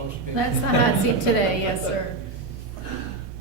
supposed to be? That's the hot seat today, yes, sir.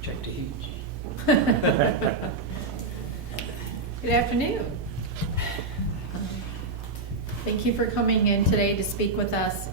Check the heat. Good afternoon. Thank you for coming in today to speak with us.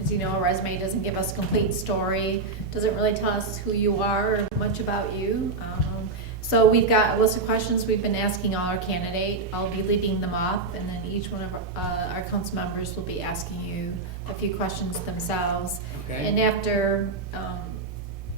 As you know, a resume doesn't give us a complete story, doesn't really tell us who you are or much about you. So we've got a list of questions we've been asking all our candidates. I'll be leading them off, and then each one of our council members will be asking you a few questions themselves. Okay. And after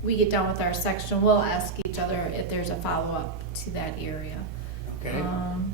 we get done with our section, we'll ask each other if there's a follow-up to that area. Okay.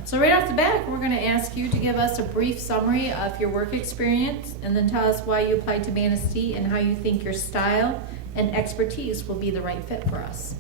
So right off the bat, we're going to ask you to give us a brief summary of your work experience and then tell us why you applied to Manistee and how you think your style and expertise will be the right fit for us.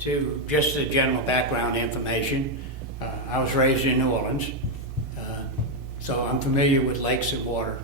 To just the general background information, I was raised in New Orleans, so I'm familiar with lakes and water.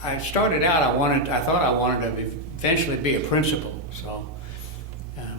I started out, I thought I wanted to eventually be a principal, so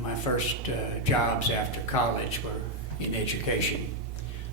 my first jobs after college were in education.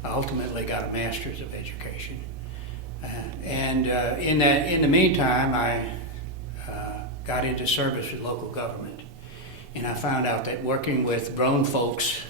I ultimately got a master's of education. In the meantime, I got into service with local government, and I found out that working with grown folks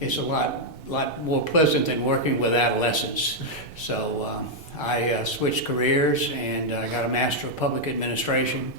is a lot more pleasant than working with adolescents. So I switched careers, and I got a Master of Public Administration,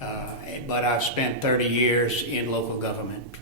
but I've spent 30 years in local government.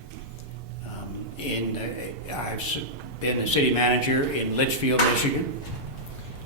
I've been a city manager in Litchfield, Michigan,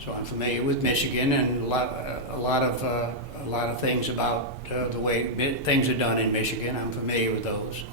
so I'm familiar with Michigan and a lot of things about the way things are done in Michigan. I'm familiar with those.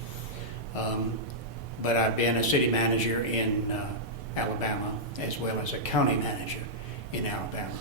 But I've been a city manager in Alabama as well as a county manager in Alabama.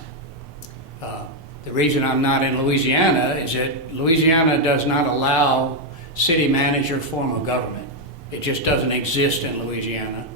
The reason I'm not in Louisiana is that Louisiana does not allow city manager form of government. It just doesn't exist in Louisiana.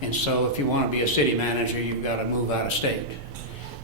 And so if you want to be a city manager, you've got to move out of state.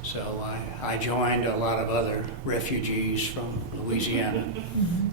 So I joined a lot of other refugees from Louisiana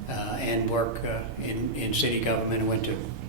and work in city government.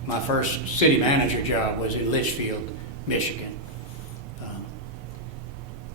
My first city manager job was in Litchfield, Michigan.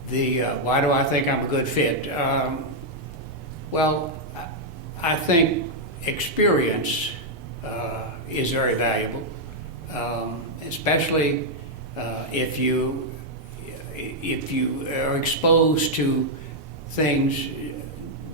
Why do I think I'm a good fit? Well, I think experience is very valuable, especially if you are exposed to things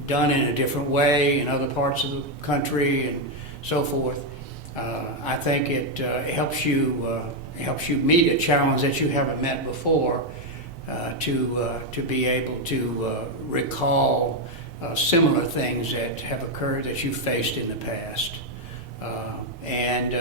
done in a different way in other parts of the country and so forth. I think it helps you meet a challenge that you haven't met before, to be able to recall similar things that have occurred that you faced in the past. And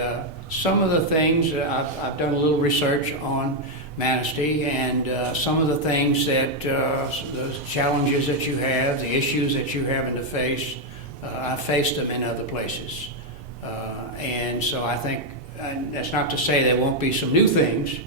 some of the things, I've done a little research on Manistee, and some of the things that, the challenges that you have, the issues that you have to face, I've faced them in other places. And so I think, and that's not to say there won't be some new things,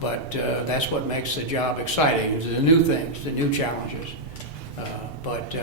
but that's what makes the job exciting, is the new things, the new challenges. But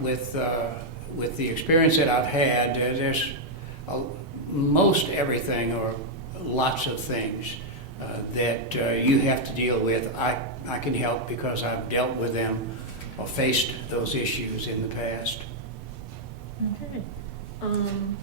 with the experience that I've had, there's most everything or lots of things that you have to deal with. I can help because I've dealt with them or faced those issues in the past. Okay. I'm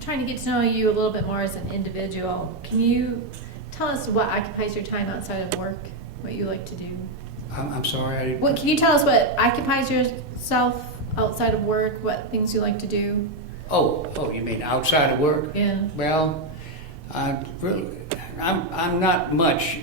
trying to get to know you a little bit more as an individual. Can you tell us what occupies your time outside of work, what you like to do? I'm sorry. Can you tell us what occupies yourself outside of work, what things you like to do? Oh, you mean outside of work? Yeah. Well, I'm not much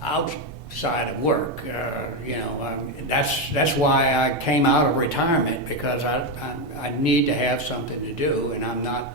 outside of work. That's why I came out of retirement, because I need to have something to do, and I'm not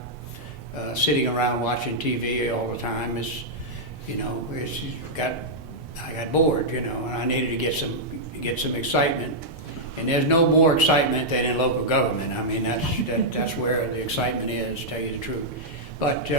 sitting around watching TV all the time. I got bored, and I needed to get some excitement. And there's no more excitement than in local government. I mean, that's where the excitement is, to tell you the truth. But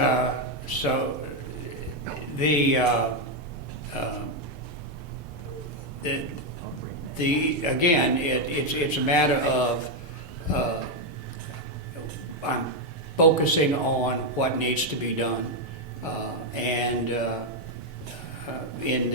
again, it's a matter of I'm focusing on what needs to be done, and in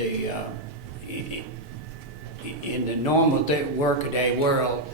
the normal workaday world,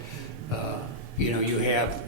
you know, you have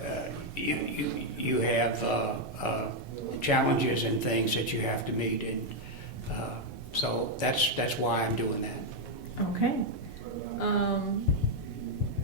you have challenges and things that you have to meet, and so that's why I'm doing that. Okay.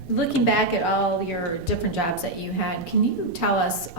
Looking back at all your different jobs that you had, can you tell us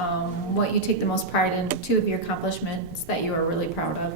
what you take the most pride in, two of your accomplishments that you are really proud of?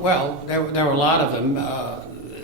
Well, there were a lot of them.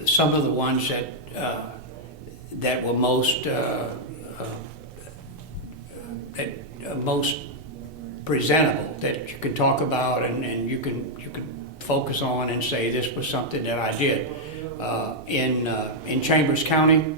Some of the ones that were most most presentable, that you can talk about and you can focus on and say this was something that I did. In Chambers County,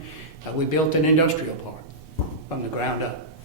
we built an industrial park from the ground up.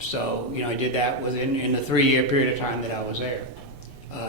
So, you know, I did that in the 3-year period of time that I was there.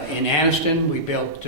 In Anniston, we built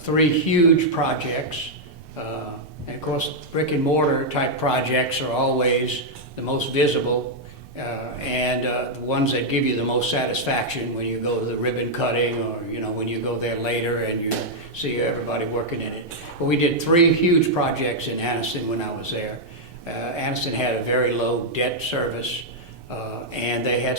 3 huge projects. And of course, brick and mortar type projects are always the most visible and the ones that give you the most satisfaction when you go to the ribbon cutting, or, you know, when you go there later and you see everybody working in it. But we did 3 huge projects in Anniston when I was there. Anniston had a very low debt service, and they had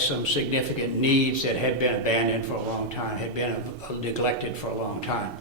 some significant needs that had been abandoned for a long time, had been neglected for a long time.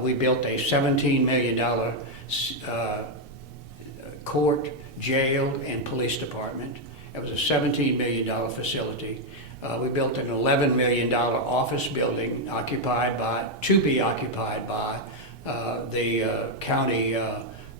We built a $17 million court, jail, and police department. It was a $17 million facility. We built an $11 million office building to be occupied by the county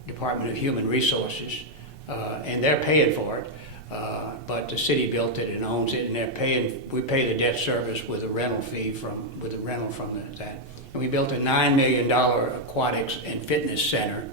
Department of Human Resources, and they're paying for it. But the city built it and owns it, and we pay the debt service with a rental fee from that. And we built a $9 million aquatics and fitness center.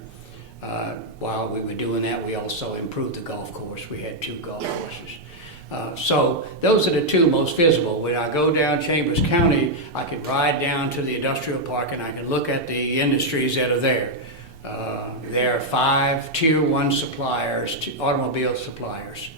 While we were doing that, we also improved the golf course. We had 2 golf courses. So those are the 2 most visible. When I go down Chambers County, I can ride down to the industrial park and I can look at the industries that are there. There are 5 tier 1 suppliers, automobile suppliers.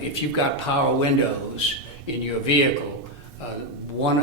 If you've got power windows in your vehicle, one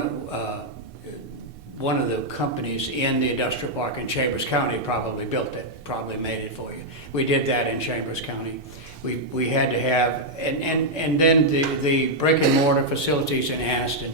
of the companies in the industrial park in Chambers County probably built it, probably made it for you. We did that in Chambers County. We had to have, and then the brick and mortar facilities in Anniston.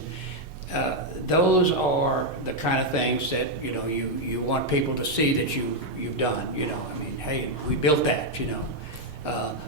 Those are the kind of things that, you know, you want people to see that you've done. You know, I mean, hey, we built that. You know,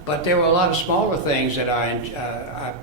but there were a lot of smaller things that I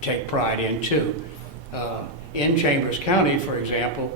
take pride in too. In Chambers County, for example,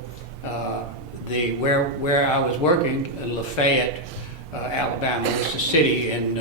where I was working in Lafayette, Alabama, was the city in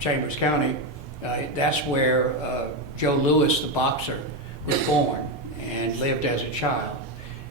Chambers County. That's where Joe Louis, the boxer, was born and lived as a child.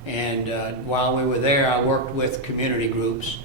And while we were there, I worked with community groups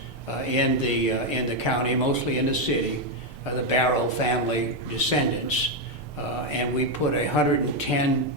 in the county, mostly in the city, the Barrow family descendants. And we put 110,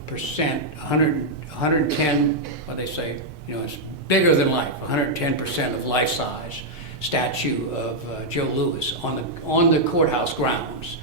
what they say, you know, it's bigger than life, 110% of life size statue of Joe Louis on the courthouse grounds,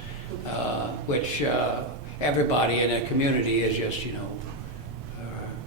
which everybody in the community is just, you know,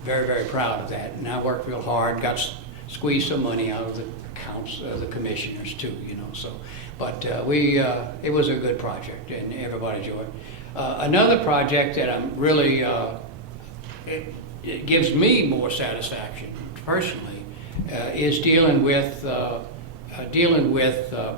very, very proud of that. And I worked real hard, squeezed some money out of the commissioners too, you know. So, but it was a good project, and everybody enjoyed it. Another project that I'm really, it gives me more satisfaction personally, is dealing with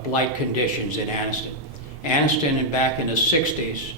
blight conditions in Anniston. Anniston, and back in the 60s,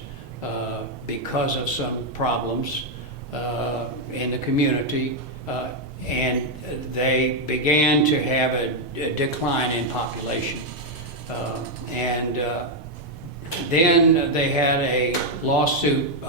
because of some problems in the community, and they began to have a decline in population. Then they had a lawsuit,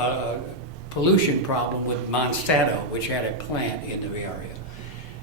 pollution problem with Monsanto, which had a plant in the area.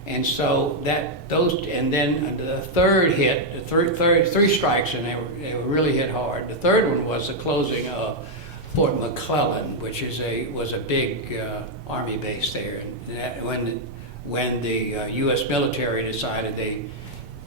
And so and then the third hit, three strikes, and they were really hit hard. The third one was the closing of Fort McClellan, which was a big Army base there. And when the U.S. military decided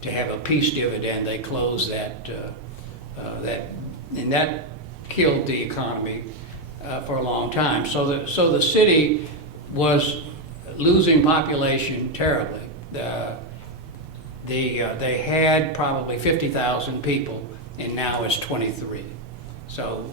to have a peace dividend, they closed that, and that killed the economy for a long time. So the city was losing population terribly, they had probably 50,000 people, and now it's 23. So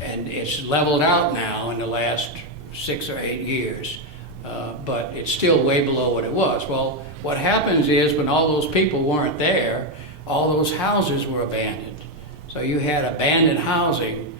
and it's leveled out now in the last 6 or 8 years, but it's still way below what it was. Well, what happens is when all those people weren't there, all those houses were abandoned. So you had abandoned housing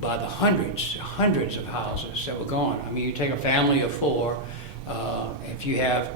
by the hundreds of houses that were gone. I mean, you take a family of 4, if you have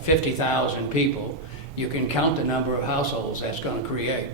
50,000 people, you can count the number of households that's going to create.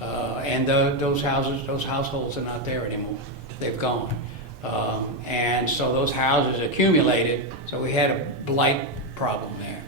And those households are not there anymore. They've gone. And so those houses accumulated, so we had a blight problem there.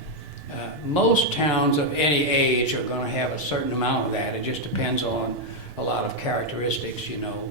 Most towns of any age are going to have a certain amount of that. It just depends on a lot of characteristics, you know.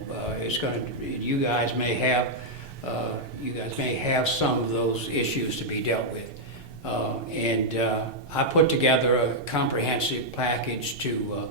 You guys may have some of those issues to be dealt with. And I put together a comprehensive package to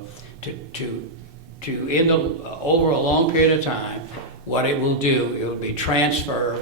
over a long period of time, what it will do, it will be transfer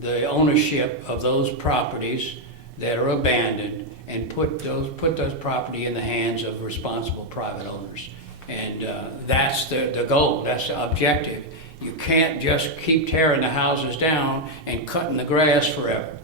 the ownership of those properties that are abandoned and put those property in the hands of responsible private owners. And that's the goal, that's the objective. You can't just keep tearing the houses down and cutting the grass forever.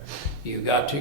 You got to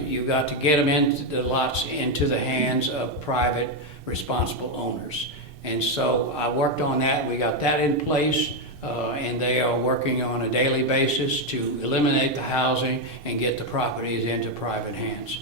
get them into the lots, into the hands of private responsible owners. And so I worked on that. We got that in place, and they are working on a daily basis to eliminate the housing and get the properties into private hands.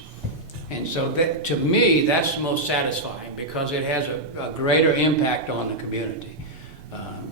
And so that, to me, that's the most satisfying because it has a greater impact on the community.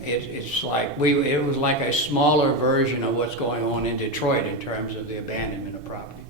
It's like it was like a smaller version of what's going on in Detroit in terms of the abandonment of property.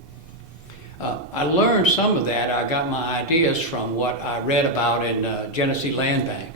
I learned some of that. I got my ideas from what I read about in Genesee Land Bank,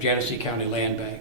Genesee County Land Bank.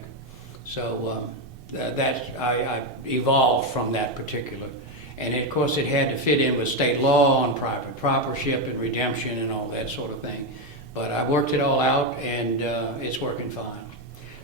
So I evolved from that particular. And of course it had to fit in with state law on private propertyship and redemption and all that sort of thing. But I worked it all out and it's working fine.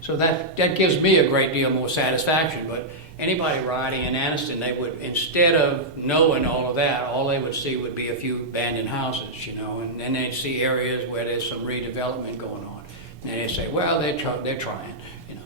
So that gives me a great deal more satisfaction. But anybody riding in Anniston, they would, instead of knowing all of that, all they would see would be a few abandoned houses, you know, and then they'd see areas where there's some redevelopment going on. And they'd say, well, they're trying, you know.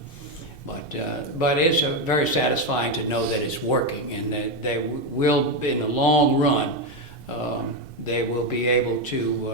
But it's very satisfying to know that it's working and that they will, in the long run, they will be able to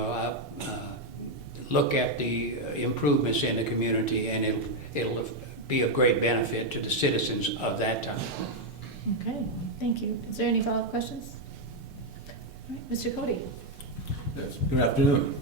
look at the improvements in the community, and it'll be of great benefit to the citizens of that town. Okay, thank you. Is there any follow-up questions? All right, Mr. Cody. Yes. Good afternoon.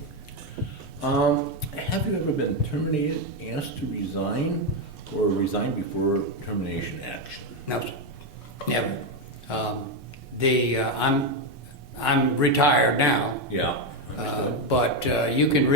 Have you ever been terminated, asked to resign, or resigned before termination action? No, sir. Never. I'm retired now. Yeah. But you could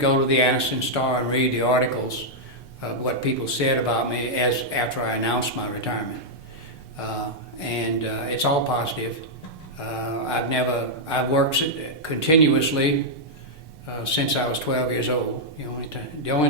go to the Anniston Star and read the articles of what people said about me after I announced my retirement. And it's all positive. I've worked continuously since I was 12 years old. The only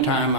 time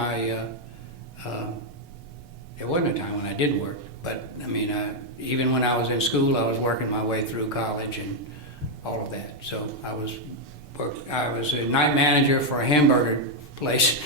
there wasn't a time when I didn't work, but I mean, even when I was in school, I was working my way through college and all of that. So I was a night manager for a hamburger place.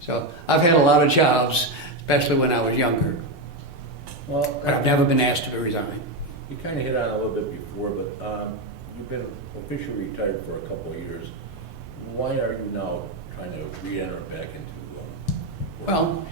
So I've had a lot of jobs, especially when I was younger. Well, But I've never been asked to resign. you kind of hit on it a little bit before, but you've been officially retired for a couple of years. Why are you now trying to re-enter back into work? Well,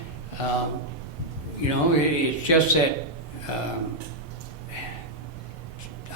it's just that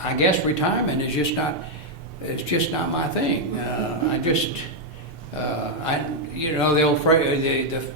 I guess retirement is just not. It's just not my thing.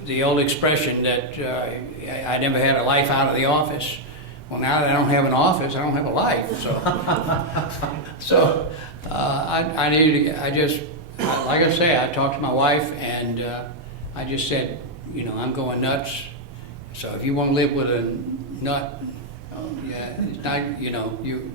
The old expression that I never had a life out of the office. Well, now that I don't have an office, I don't have a life. So, like I say, I talked to my wife and I just said, I'm going nuts. So if you want to live with a nut, it's not,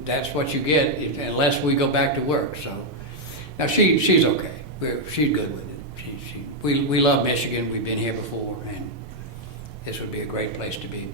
that's what you get unless we go back to work. So now she's okay. She's good with it. We love Michigan. We've been here before, and this would be a great place to be.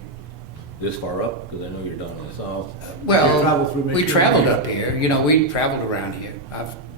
This far up? Because I know you're down in the south. Well, You travel through we Michigan? traveled up here. We traveled around here.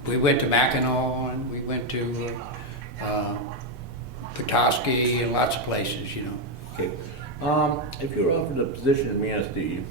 we went to Mackinac, and we went to Petoskey, and lots of places, you know. Okay. If you were offered a position in Manistee,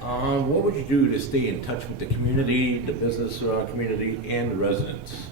what would you do to stay in touch with the community, the business community, and the residents?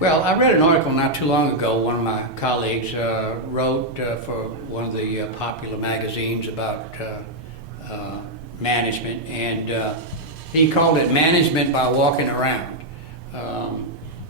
Well, I read an article not too long ago. One of my colleagues wrote for one of the popular magazines about management, and he called it management by walking around.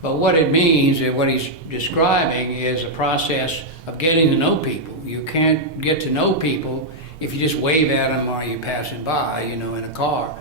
But what it means, and what he's describing, is a process of getting to know people. You can't get to know people if you just wave at them while you're passing by, you know, in a car.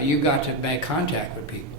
You've got to make contact with people,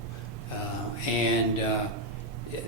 and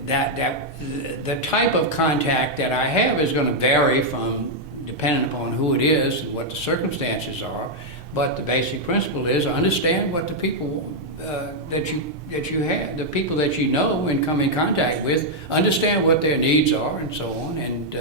the type of contact that I have is going to vary from depending upon who it is and what the circumstances are. But the basic principle is understand what the people that you have, the people that you know and come in contact with, understand what their needs are and so on, and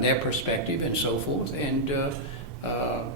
their perspective and so forth. And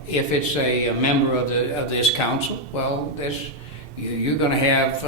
if it's a member of this council, well, you're going to have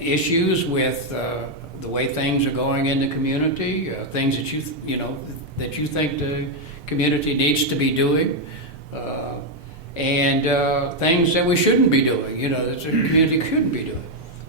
issues with the way things are going in the community, things that that you think the community needs to be doing, and things that we shouldn't be doing, you know, that the community shouldn't be doing.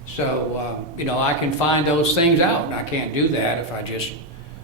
So, you know, I can find those things out, and I can't do that if I just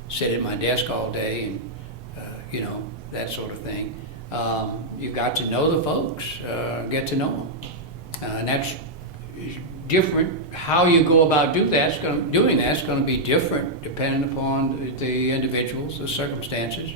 sit at my desk all day and, you know, that sort of thing. You've got to know the folks, get to know them, and that's different. How you go about doing that's going to be different depending upon the individuals, the circumstances.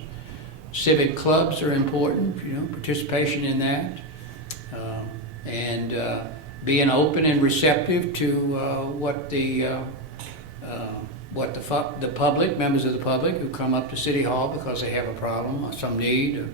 Civic clubs are important, you know, participation in that, and being open and receptive to what the public, members of the public who come up to City Hall because they have a problem or some need or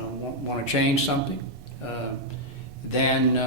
want to change something, then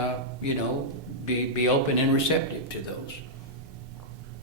you know, be open and receptive to those.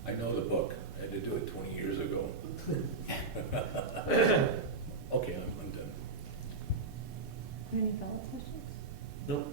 I know the book. I had to do it 20 years ago. Okay, I'm done. Any follow-up questions? No.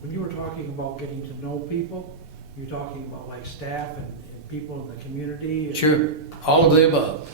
When you were talking about getting to know people, you're talking about like staff and people in the community? Sure, all of the above.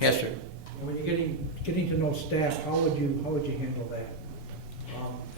Yes, sir. And when you're getting to know staff, how would you handle that?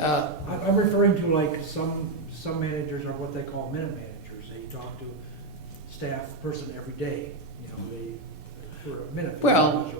I'm referring to like some managers are what they call minute managers. They talk to staff person every day, you know, for a minute. Well,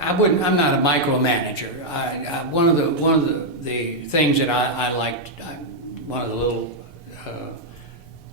I'm not a micromanager. One of the things that I liked, one of the little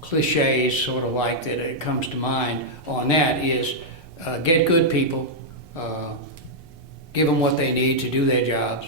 cliches sort of like that it comes to mind on that is get good people, give them what they need to do their jobs,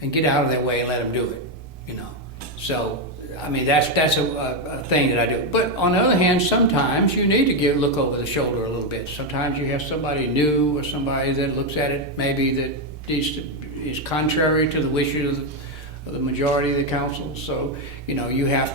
and get out of their way and let them do it, you know. So, I mean, that's a thing that I do. But on the other hand, sometimes you need to look over the shoulder a little bit. Sometimes you have somebody new or somebody that looks at it maybe that is contrary to the wishes of the majority of the council. So, you know, but you have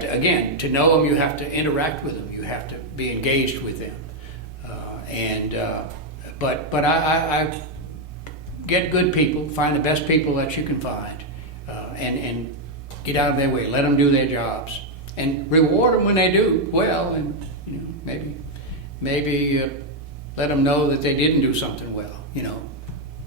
to, again, to know them, you have to interact with them. You have to be engaged with them. But I get good people, find the best people that you can find, and get out of their way. Let them do their jobs, and reward them when they do well, and you know, maybe let them know that they didn't do something well. You know.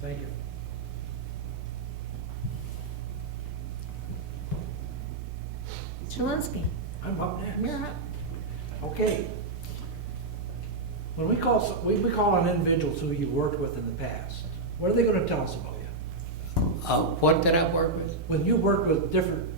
Thank you. Shalinski, I'm up next. you're up. Okay. When we call on individuals who you've worked with in the past, what are they going to tell us about you? What did I work with? When you've worked with different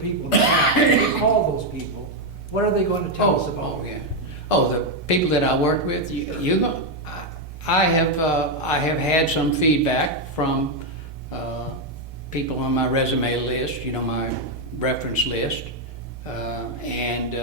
people in the past, when you call those people, what are they going to tell us about? Oh, yeah. Oh, the people that I worked with. I have had some feedback from people on my resume list, you know, my reference list, and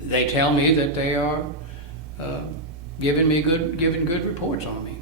they tell me that they are giving good reports on me.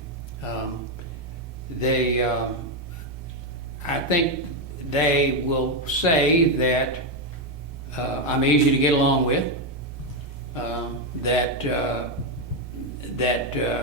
I think they will say that I'm easy to get along with, that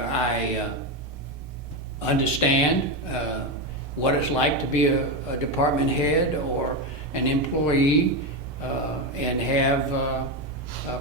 I understand what it's like to be a department head or an employee, and have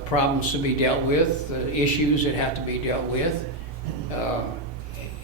problems to be dealt with, issues that have to be dealt with.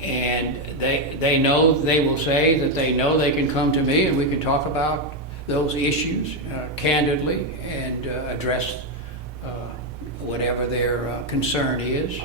And they know, they will say that they know they can come to me and we can talk about those issues candidly and address whatever their concern is.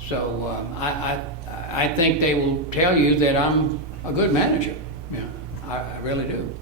So I think they will tell you that I'm a good manager. Yeah, I really do.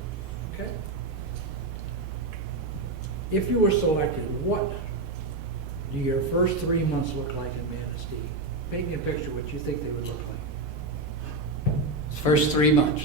Okay. If you were selected, what do your first 3 months look like in Manistee? Paint me a picture of what you think they would look like. First 3 months.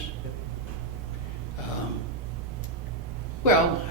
Well,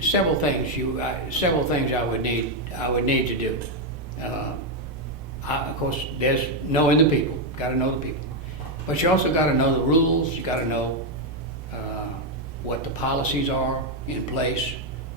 several things I would need to do. Of course, there's knowing the people. Got to know the people, but you also got to know the rules. You got to know what the policies are in place.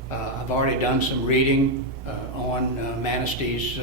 I've already done some reading on Manistee's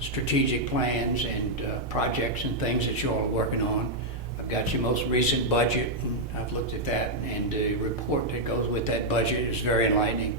strategic plans and projects and things that you all are working on. I've got your most recent budget, and I've looked at that, and the report that goes with that budget is very enlightening.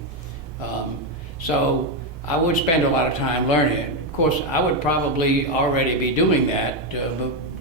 So I would spend a lot of time learning it. Of course, I would probably already be doing that,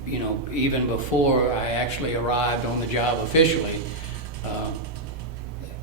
you know, even before I actually arrived on the job officially.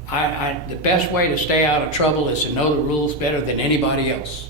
The best way to stay out of trouble is to know the rules better than anybody else.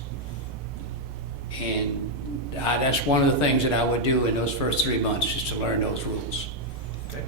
And that's one of the things that I would do in those first 3 months, is to learn those rules. Okay.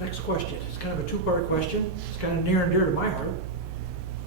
Next question. It's kind of a two-part question. It's kind of near and dear to my heart.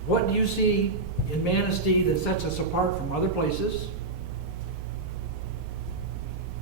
What do you see in Manistee that sets us apart from other places?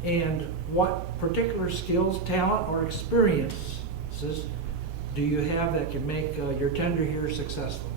And what particular skills, talent, or experiences do you have that can make your tenure here successful?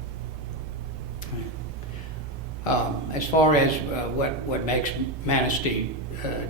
As far as what makes Manistee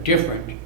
different,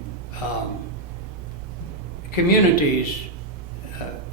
communities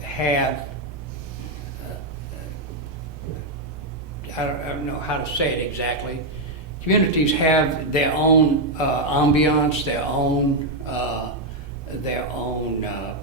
have, I don't know how to say it exactly, communities have their own ambiance, their own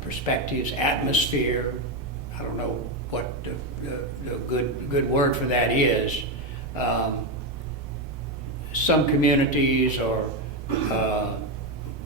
perspectives, atmosphere. I don't know what the good word for that is. Some communities are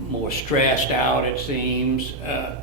more stressed out, it seems.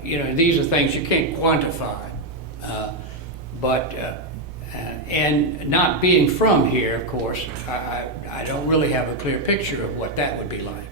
You know, these are things you can't quantify. And not being from here, of course, I don't really have a clear picture of what that would be like.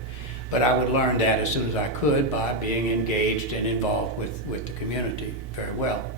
But I would learn that as soon as I could by being engaged and involved with the community very well.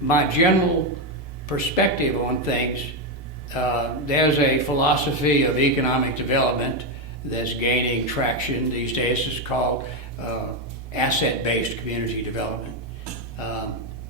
My general perspective on things, there's a philosophy of economic development that's gaining traction these days. It's called asset-based community development.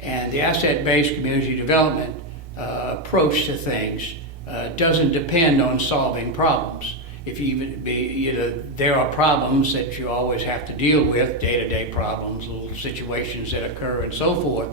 And the asset-based community development approach to things doesn't depend on solving problems. If there are problems that you always have to deal with, day-to-day problems, little situations that occur and so forth,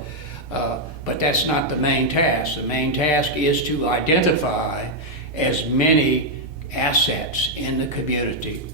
but that's not the main task. The main task is to identify as many assets in the community,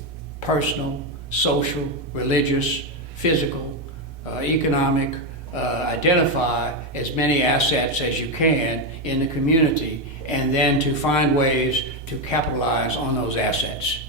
personal, social, religious, physical, economic, identify as many assets as you can in the community, and then to find ways to capitalize on those assets.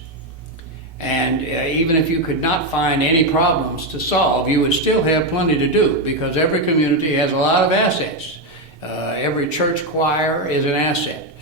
And even if you could not find any problems to solve, you would still have plenty to do, because every community has a lot of assets. Every church choir is an asset.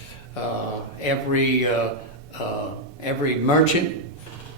Every merchant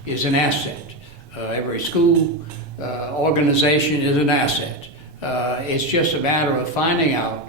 is an asset. Every school organization is an asset. It's just a matter of finding out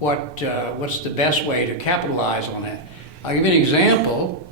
what's the best way to capitalize on that. I'll give you an example.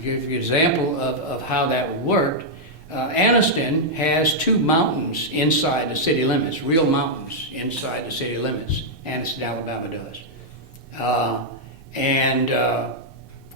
Give you an example of how that would work. Anniston has 2 mountains inside the city limits, real mountains inside the city limits. Anniston, Alabama does.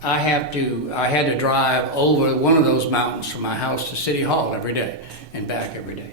I had to drive over one of those mountains from my house to City Hall every day and back every day.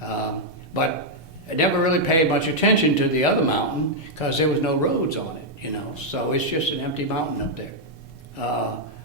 But I never really paid much attention to the other mountain because there was no roads on it, you know, so it's just an empty mountain up there.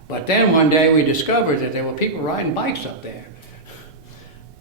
But then one day we discovered that there were people riding bikes up there.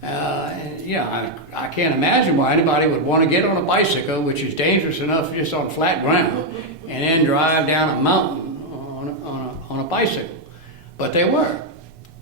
And, you know, I can't imagine why anybody would want to get on a bicycle, which is dangerous enough just on flat ground, and then drive down a mountain on a bicycle. But they were.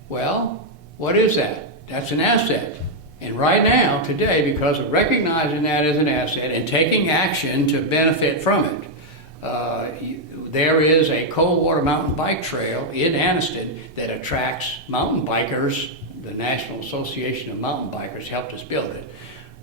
Well, what is that? That's an asset. And right now, today, because of recognizing that as an asset and taking action to benefit from it, there is a Coldwater Mountain Bike Trail in Anniston that attracts mountain bikers. The National Association of Mountain Bikers helped us build it.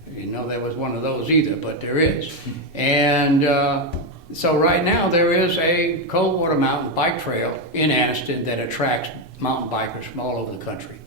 You know, there was one of those either, but there is. And so right now there is a Coldwater Mountain Bike Trail in Anniston that attracts mountain bikers from all over the country.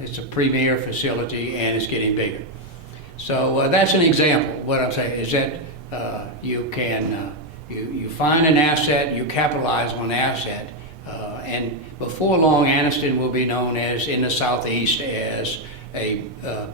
It's a premier facility and it's getting bigger. So that's an example. What I'm saying is that you can you find an asset, you capitalize on an asset, and before long, Anniston will be known as in the Southeast as a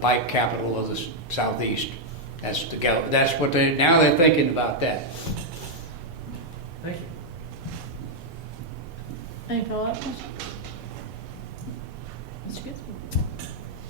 bike capital of the Southeast. That's what now they're thinking about that. Thank you. Any follow-up questions? Mr. Goodspeed?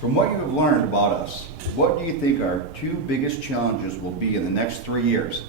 From what you have learned about us, what do you think our two biggest challenges will be in the next 3 years?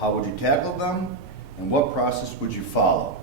How would you tackle them, and what process would you follow?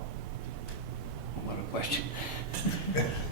What a question.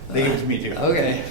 They give it to me too. Okay.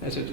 That's it.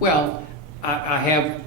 Well, I have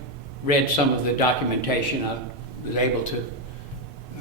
read some of the documentation. I was able to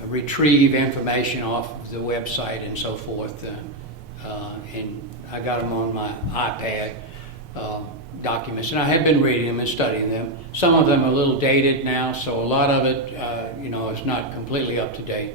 retrieve information off of the website and so forth, and I got them on my iPad documents, and I have been reading them and studying them. Some of them are a little dated now, so a lot of it, is not completely up to date.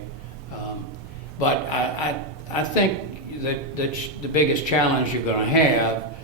But I think that the biggest challenge you're going to have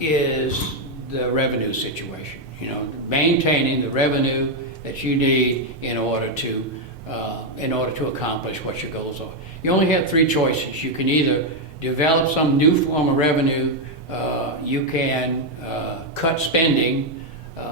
is the revenue situation. You know, maintaining the revenue that you need in order to accomplish what your goals are. You only have three choices. You can either develop some new form of revenue, you can cut spending,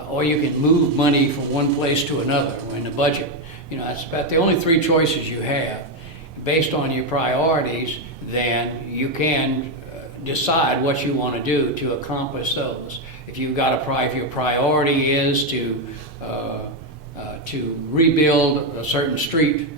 or you can move money from one place to another in the budget. You know, that's about the only three choices you have. Based on your priorities, then you can decide what you want to do to accomplish those. If you've got if your priority is to rebuild a certain street,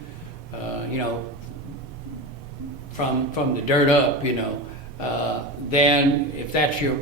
from the dirt up, then if that's your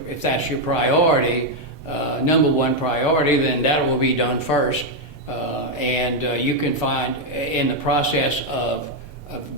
priority, number one priority, then that will be done first. And you can find in the process of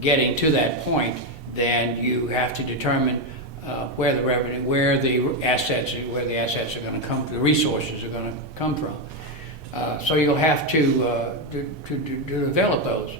getting to that point, then you have to determine where the assets are going to come, the resources are going to come from. So you'll have to develop those.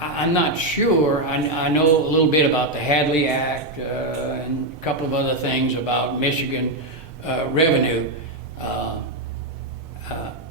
I'm not sure. I know a little bit about the Hadley Act and a couple of other things about Michigan revenue.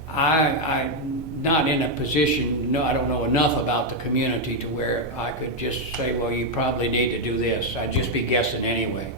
I'm not in a position, I don't know enough about the community to where I could just say, well, you probably need to do this. I'd just be guessing anyway.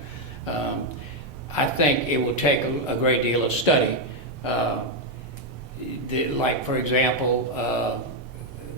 I think it will take a great deal of study. Like, for example,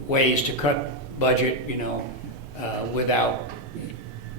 ways to cut budget, without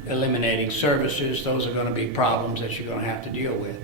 eliminating services. Those are going to be problems that you're going to have to deal with.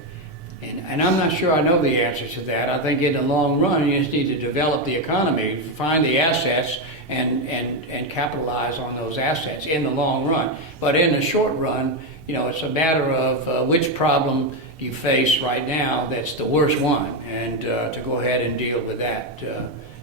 And I'm not sure I know the answer to that. I think in the long run, you just need to develop the economy, find the assets, and capitalize on those assets in the long run. But in the short run, it's a matter of which problem you face right now that's the worst one, and to go ahead and deal with that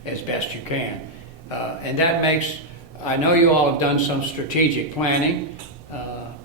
as best you can. And that makes, I know you all have done some strategic planning,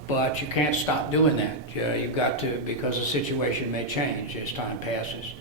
but you can't stop doing that. You've got to, because the situation may change as time passes.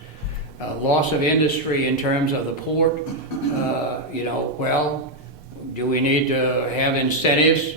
Loss of industry in terms of the port, do we need to have incentives?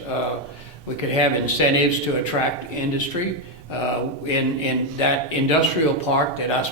We could have incentives to attract industry. In that industrial park that I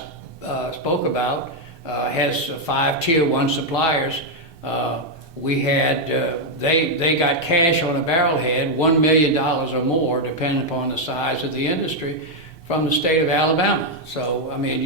spoke about, has 5 tier 1 suppliers. We had, they got cash on a barrelhead, $1 million or more, depending upon the size of the industry, from the state of Alabama. So, I mean,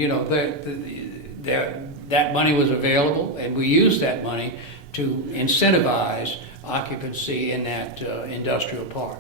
that money was available, and we used that money to incentivize occupancy in that industrial park.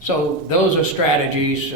So those are strategies,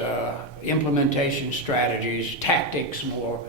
implementation strategies, tactics more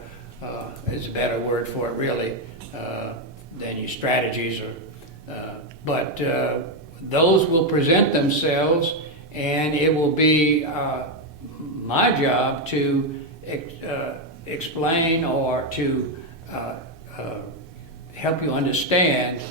is a better word for it really than your strategies. But those will present themselves, and it will be my job to explain or to help you understand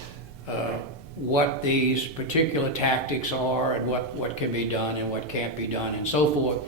what these particular tactics are and what can be done and what can't be done and so forth,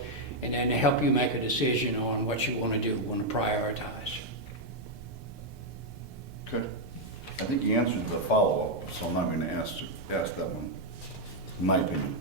and then to help you make a decision on what you want to do, want to prioritize. Good. I think you answered the follow-up, so I'm not going to ask that one, in my opinion.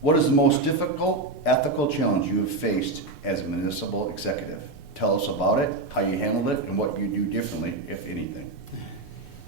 What is the most difficult ethical challenge you have faced as a municipal executive? Tell us about it, how you handled it, and what you do differently, if anything.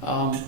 I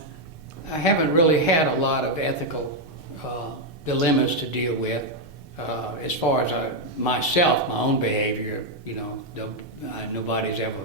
haven't really had a lot of ethical dilemmas to deal with. As far as myself, my own behavior, nobody's ever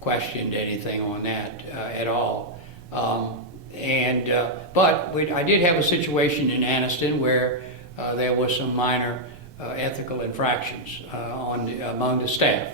questioned anything on that at all. But I did have a situation in Anniston where there was some minor ethical infractions among the staff.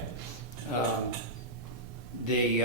The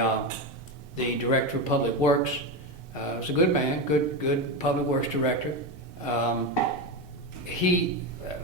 director of public works was a good man, good public works director.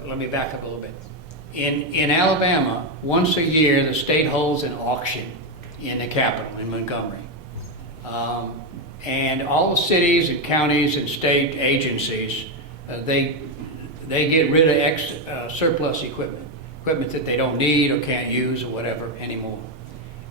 Let me back up a little bit. In Alabama, once a year, the state holds an auction in the capital, in Montgomery. And all the cities and counties and state agencies, they get rid of surplus equipment that they don't need or can't use or whatever anymore.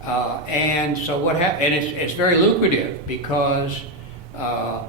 And so what happens, and it's very lucrative because the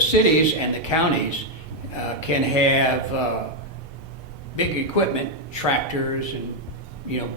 cities and the counties can have big equipment, tractors and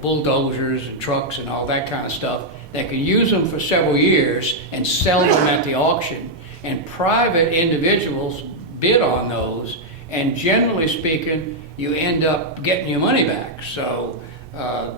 bulldozers and trucks and all that kind of stuff. They can use them for several years and sell them at the auction. And private individuals bid on those, and generally speaking, you end up getting your money back. So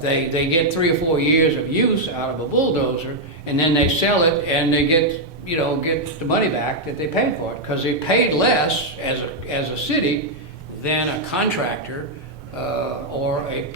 they get 3 or 4 years of use out of a bulldozer, and then they sell it and they get the money back that they paid for it, because they paid less as a city than a contractor or a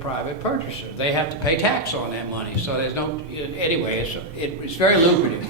private purchaser. They have to pay tax on that money, so there's no, anyway, it's very lucrative.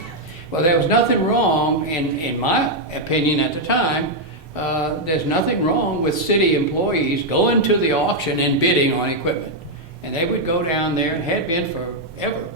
Well, there was nothing wrong, in my opinion at the time, there's nothing wrong with city employees going to the auction and bidding on equipment. And they would go down there, and had been forever.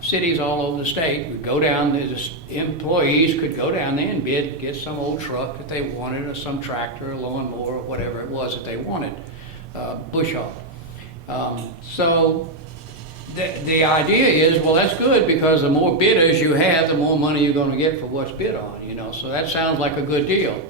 Cities all over the state would go down, the employees could go down there and bid, get some old truck that they wanted, or some tractor, or lawnmower, or whatever it was that they wanted, bush hog. So the idea is, well, that's good, because the more bidders you have, the more money you're going to get for what's bid on, so that sounds like a good deal.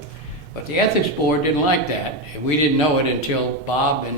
But the ethics board didn't like that. We didn't know it until Bob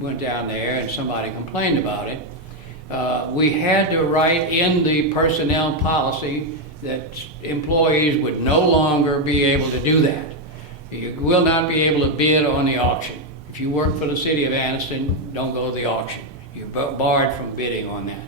went down there and somebody complained about it. We had to write in the personnel policy that employees would no longer be able to do that. You will not be able to bid on the auction. If you work for the city of Anniston, don't go to the auction. You're barred from bidding on that.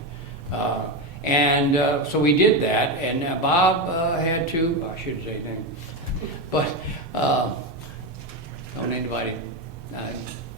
So we did that, and Bob had to, I shouldn't say anything, but don't anybody, I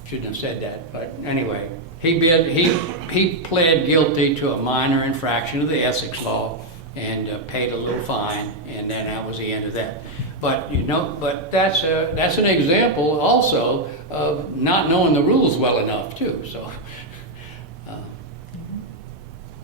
shouldn't have said that, but anyway, he pled guilty to a minor infraction of the ethics law and paid a little fine, and then that was the end of that. But that's an example also of not knowing the rules well enough too. So,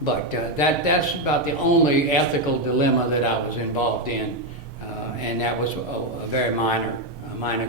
that's about the only ethical dilemma that I was involved in, and that was a very minor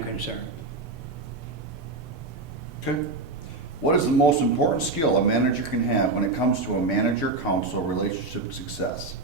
concern. Okay. What is the most important skill a manager can have when it comes to a manager-council relationship success?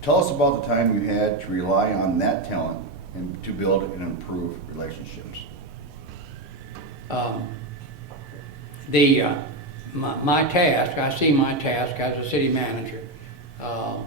Tell us about the time you had to rely on that talent and to build and improve relationships. My task, I see my task as a city manager, one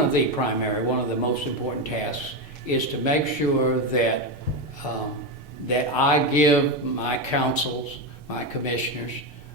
of the most important tasks is to make sure that I give my councils, my commissioners,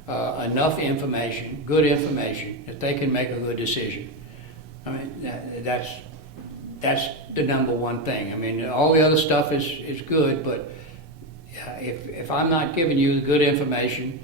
enough information, good information, that they can make a good decision. I mean, that's the number one thing. I mean, all the other stuff is good, but if I'm not giving you good information,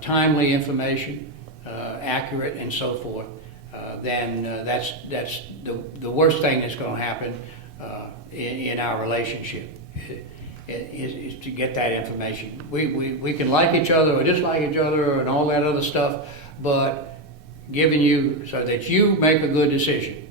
timely information, accurate and so forth, then that's the worst thing that's going to happen in our relationship. Is to get that information. We can like each other or dislike each other and all that other stuff, but giving you so that you make a good decision,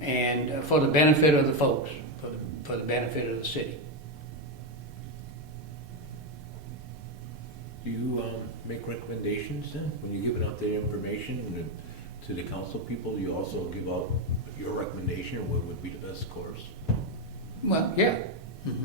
and for the benefit of the folks, for the benefit of the city. Do you make recommendations then, when you're giving out the information to the council people? Do you also give out your recommendation, or what would be the best course? Well, yeah.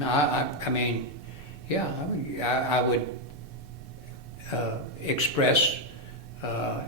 I mean, yeah, I would express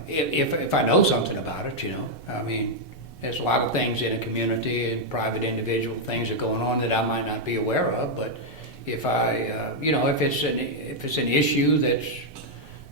if I know something about it, you know. I mean, there's a lot of things in a community and private individual things that are going on that I might not be aware of, but if I, you know, if it's an issue that's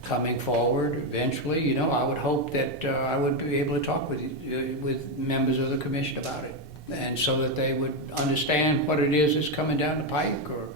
coming forward eventually, you know, I would hope that I would be able to talk with members of the commission about it, and so that they would understand what it is that's coming down the pike, or,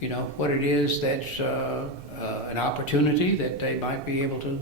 you know, what it is that's an opportunity that they might be able to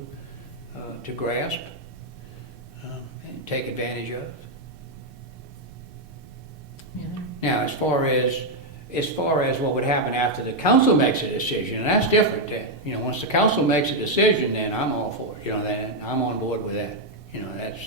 grasp and take advantage of. Yeah. Now, as far as what would happen after the council makes a decision, that's different then. You know, once the council makes a decision, then I'm all for it. You know, then I'm on board with that. You know, that's.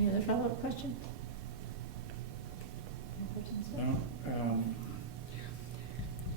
Any other follow-up question?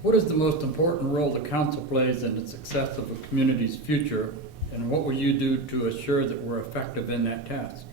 What is the most important role the council plays in the success of a community's future, and what will you do to assure that we're effective in that task?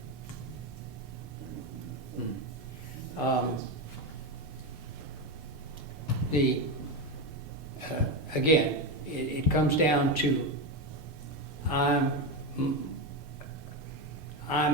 Again, it comes down to I'm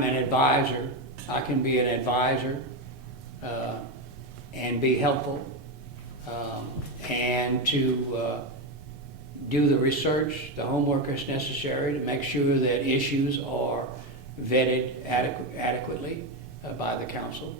an advisor. I can be an advisor and be helpful, and to do the research, the homework that's necessary to make sure that issues are vetted adequately by the council.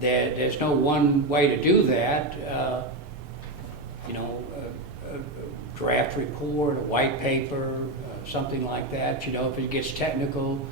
There's no one way to do that. You know, a draft report, a white paper, something like that. You know, if it gets technical,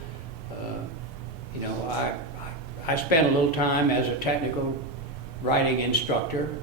you know, I spent a little time as a technical writing instructor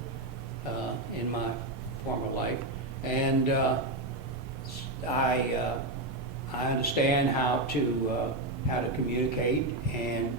in my former life, and I understand how to communicate, and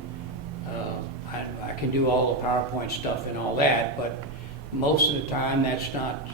I can do all the PowerPoint stuff and all that, but most of the time that's not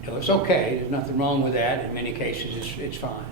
you know, it's okay. There's nothing wrong with that. In many cases, it's fine.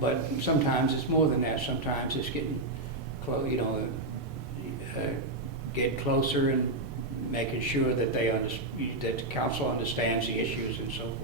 But sometimes it's more than that. Sometimes it's getting close. You know, getting closer and making sure that that the council understands the issues and so forth.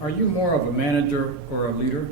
Are you more of a manager or a leader?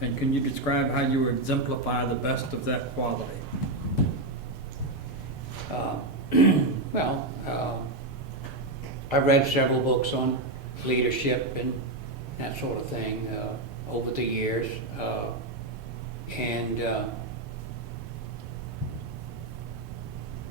And can you describe how you exemplify the best of that quality? Well, I've read several books on leadership and that sort of thing over the years, and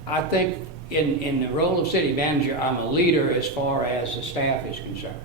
I think in the role of city manager, I'm a leader as far as the staff is concerned.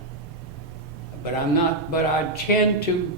But I'm not. But I tend to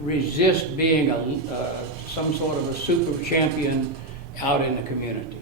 resist being some sort of a super champion out in the community.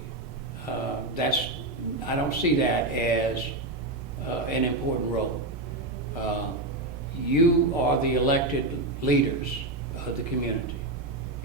I don't see that as an important role. You are the elected leaders of the community,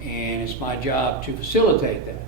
and it's my job to facilitate that,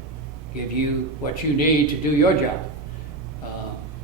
give you what you need to do your job,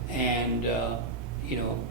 and you know,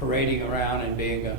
parading around and being a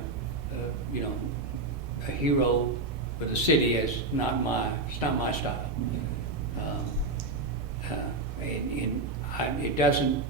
hero for the city is not my style. It doesn't.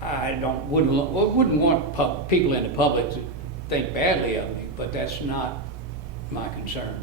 Wouldn't want people in the public to think badly of me, but that's not my concern.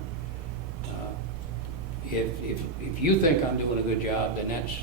if you think I'm doing a good job, then that's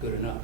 good enough.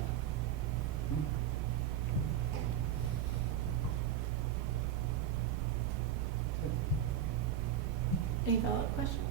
Any follow-up questions?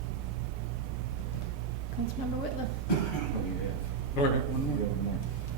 Councilmember Whitliff? Go ahead, one more.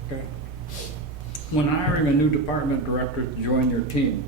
Okay. When hiring a new department director to join your team,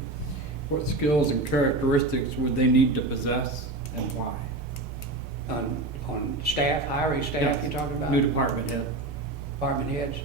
what skills and characteristics would they need to possess and why? On staff, hiring staff, Yes. you're talking about? New department head. Department heads.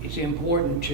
It's important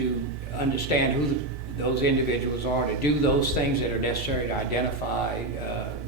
to understand who those individuals are, to do those things that are necessary to identify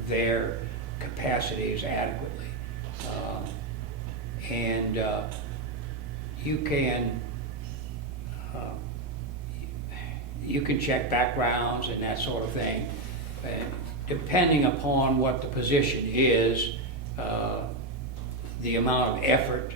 their capacities adequately. And you can check backgrounds and that sort of thing. And depending upon what the position is, the amount of effort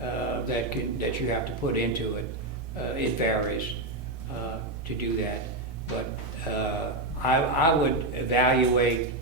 that you have to put into it, it varies to do that. But I would evaluate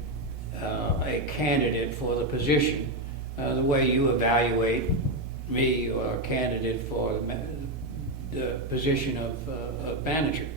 a candidate for the position the way you evaluate me or a candidate for the position of manager.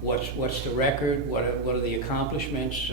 What's the record? What are the accomplishments?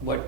What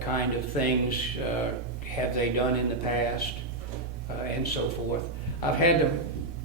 kind of things have they done in the past, and so forth. I've had to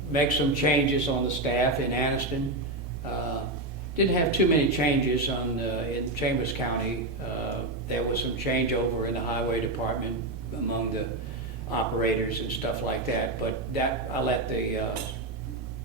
make some changes on the staff in Anniston. Didn't have too many changes in Chambers County. There was some changeover in the highway department among the operators and stuff like that, but that I let the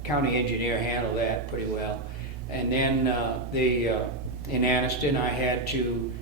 county engineer handle that pretty well. And then in Anniston, I had to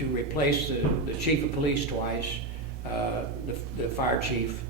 replace the chief of police twice, the fire chief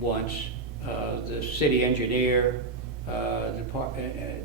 once, the city engineer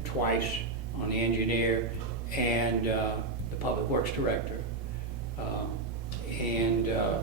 twice on the engineer, and the public works director.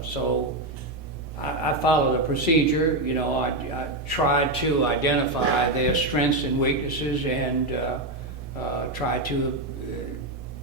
So I followed a procedure. You know, I tried to identify their strengths and weaknesses and tried to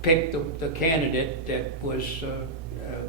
pick the candidate that was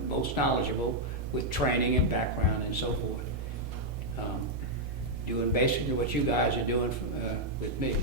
most knowledgeable with training and background and so forth. Doing basically what you guys are doing with me.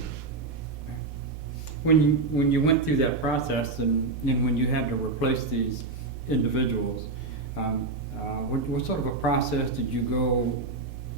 When you went through that process and when you had to replace these individuals, what sort of a process did you go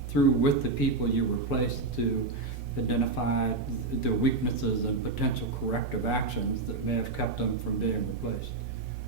through with the people you replaced to identify the weaknesses and potential corrective actions that may have kept them from being replaced?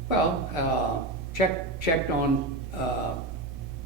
Well, checked on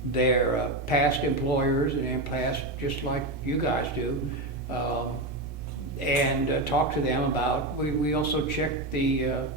their past employers and past, just like you guys do, and talked to them about. We also checked the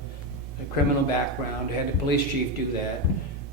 criminal background. Had the police chief do that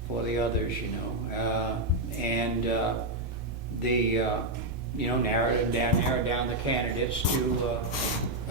for the others, you know, and narrowed down the candidates to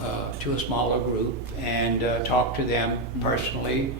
a smaller group and talked to them personally.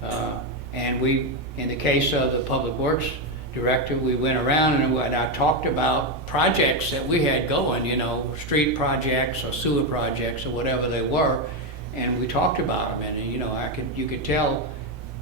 And in the case of the public works director, we went around and I talked about projects that we had going, you know, street projects or sewer projects or whatever they were, and we talked about them. And you know, you could tell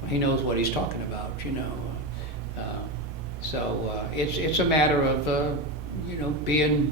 he knows what he's talking about, you know. So it's a matter of being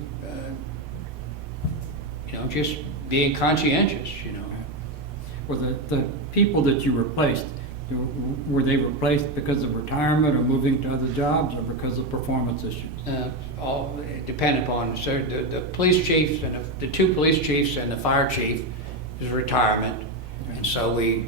just being conscientious, you know. Well, the people that you replaced, were they replaced because of retirement or moving to other jobs or because of performance issues? All dependent upon, so the police chief and the two police chiefs and the fire chief is retirement. Okay. And so we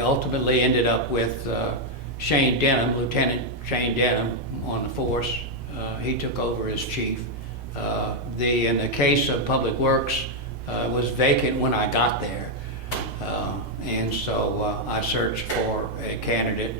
ultimately ended up with Shane Denham, Lieutenant Shane Denham on the force. He took over as chief. In the case of Public Works, was vacant when I got there. And so I searched for a candidate.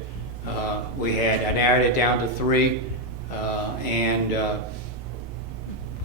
I narrowed it down to 3, and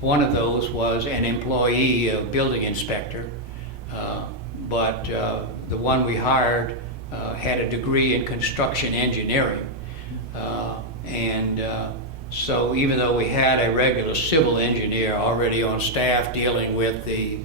one of those was an employee, a building inspector, but the one we hired had a degree in construction engineering, and So even though we had a regular civil engineer already on staff dealing with the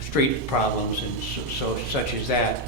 street problems and such as that,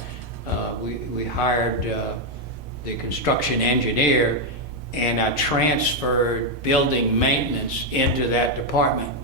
we hired the construction engineer, and I transferred building maintenance into that department,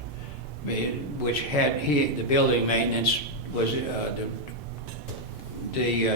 which had the building maintenance was the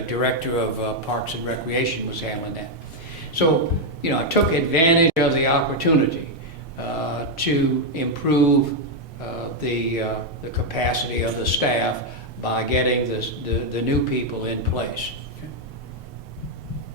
director of Parks and Recreation was handling that. So, I took advantage of the opportunity to improve the capacity of the staff by getting the new people in place.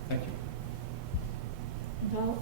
Thank you. Val?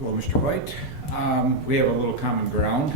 Well, Mr. Hoyt, we have a little common ground.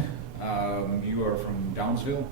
You are from Downsville.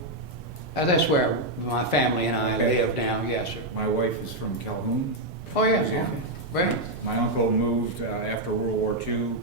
That's where my family and I Okay. live now, yes, sir. My wife is from Calhoun. Oh, yes, Louisiana. okay. Great. My uncle moved after World War II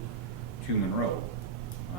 to Monroe.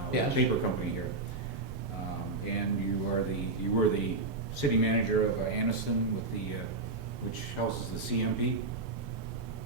With Yes. a paper company here. And you were the city manager of Anniston with which houses the CMP,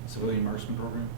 Civilian Marksman Program?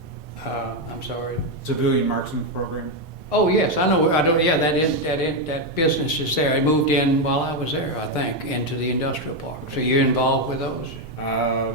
I'm sorry. Civilian Marksman Program? Oh, yes, I know, yeah, that business is there. I moved in while I was there, I think, into the industrial park. So you're involved with those? I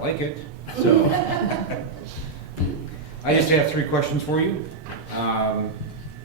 like it, so. I just have 3 questions for you.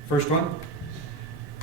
First one,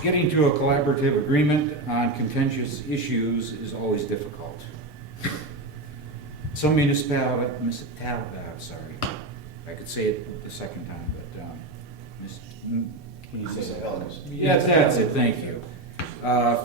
getting to a collaborative agreement on contentious issues is always difficult. Some sorry, I could say it the second time, but, can you say that? Yeah, that's it, thank you.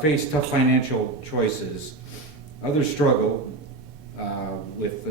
Face tough financial choices. Others struggle with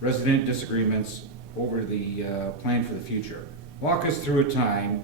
resident disagreements over the plan for the future. Walk us through a time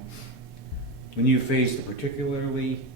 when you faced a particularly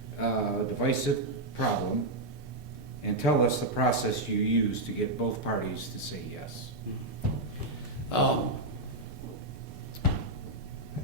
divisive problem, and tell us the process you used to get both parties to say yes.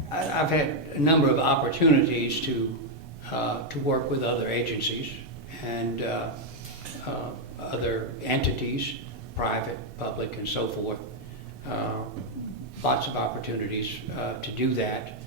I've had a number of opportunities to work with other agencies and other entities, private, public, and so forth. Lots of opportunities to do that.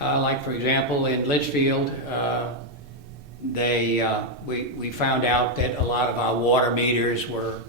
Like for example, in Litchfield, we found out that a lot of our water meters were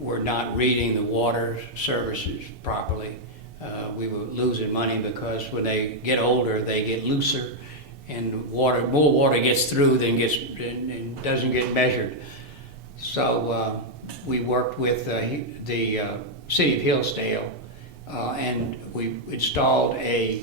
not reading the water services properly. We were losing money because when they get older, they get looser, and more water gets through than and doesn't get measured. So we worked with the city of Hillsdale, and we installed a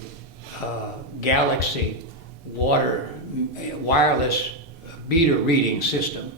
Galaxy wireless meter reading system.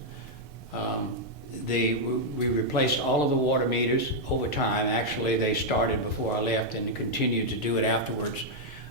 We replaced all of the water meters over time. Actually, they started before I left and continued to do it afterwards.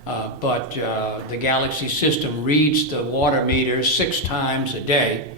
But the Galaxy system reads the water meters 6 times a day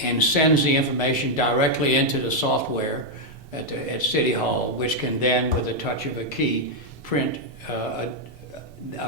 and sends the information directly into the software at City Hall, which can then, with a touch of a key, print a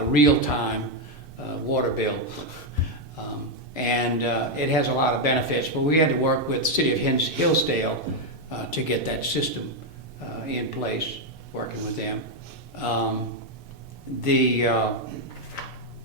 real-time water bill. And it has a lot of benefits, but we had to work with the city of Hillsdale to get that system in place, working with them.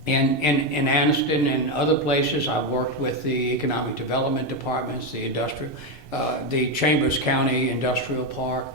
In Anniston and other places, I've worked with the economic development departments, the industrial, the Chambers County Industrial Park.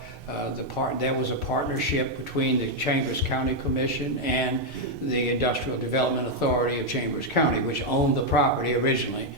There was a partnership between the Chambers County Commission and the Industrial Development Authority of Chambers County, which owned the property originally.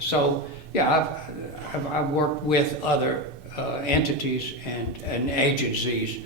So yeah, I've worked with other entities and agencies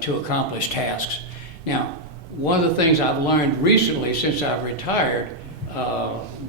to accomplish tasks. Now, one of the things I've learned recently since I've retired,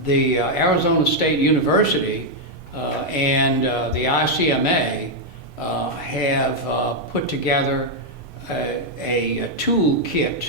the Arizona State University and the ICMA have put together a toolkit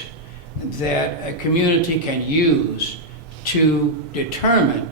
that a community can use to determine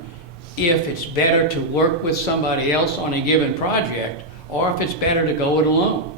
if it's better to work with somebody else on a given project or if it's better to go it alone.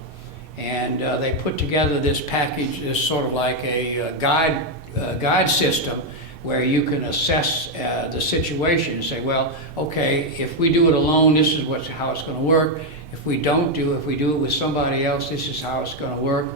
And they put together this package, this sort of like a guide system, where you can assess the situation and say, well, okay, if we do it alone, this is how it's going to work. If we do it with somebody else, this is how it's going to work.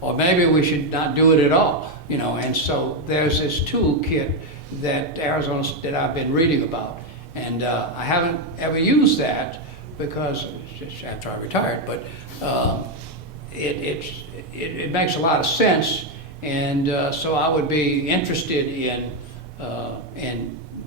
Or maybe we should not do it at all, you know. And so there's this toolkit that I've been reading about, and I haven't ever used that because it's after I retired, but it makes a lot of sense, and so I would be interested in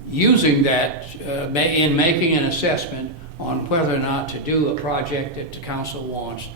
using that in making an assessment on whether or not to do a project that the council wants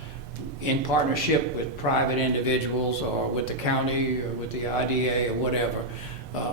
in partnership with private individuals or with the county or with the IDA or whatever,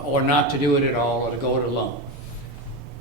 or not to do it at all or to go it alone.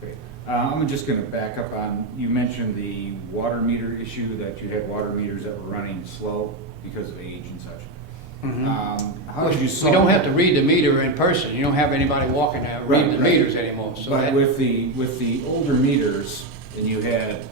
Great. I'm just gonna back up on, you mentioned the water meter issue, that you had water meters that were running slow because of age and such. How did you We solve? don't have to read the meter in person. You don't have anybody walking out reading the Right. meters anymore. So But that, with the older meters, and you had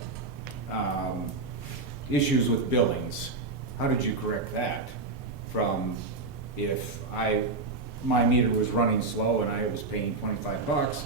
issues with billings, how did you correct that? From if my meter was running slow and I was paying $25,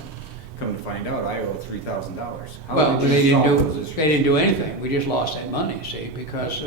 come to find out I owe $3,000. well, How did they you didn't solve do those issues? they didn't do anything. We just lost that money, see, because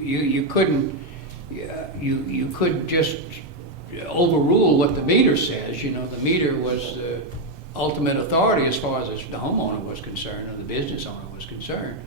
you couldn't just overrule what the meter says. You know, the meter was the ultimate authority as far as the homeowner was concerned or the business owner was concerned.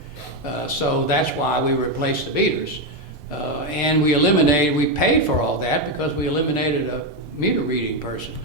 So that's why we replaced the meters. And we paid for all that because we eliminated a meter reading person.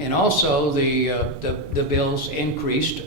And also the bills increased,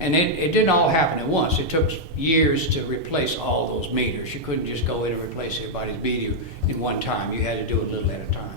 and it didn't all happen at once. It took years to replace all those meters. You couldn't just go in and replace everybody's meter in one time. You had to do it a little at a time.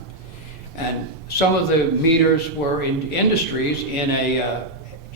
And some of the meters were in industries in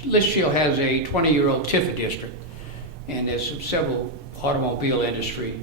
Litchfield has a 20-year-old Tifa district, and there's several automobile industry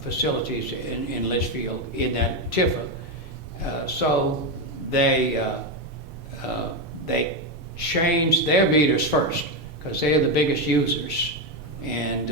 facilities in Litchfield in that Tifa. So they changed their meters first because they're the biggest users. And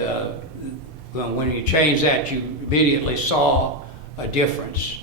when you change that, you immediately saw a difference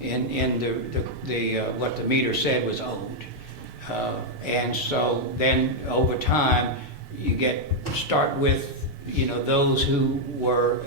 in what the meter said was owed. And so then over time, you start with, you know, those who were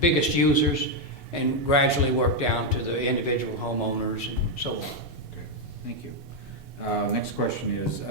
biggest users and gradually work down to the individual homeowners and so on. Okay, thank you. Next question is,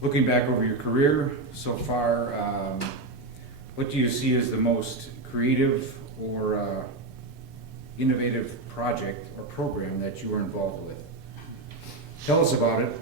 looking back over your career so far, what do you see as the most creative or innovative project or program that you were involved with? Tell us about it,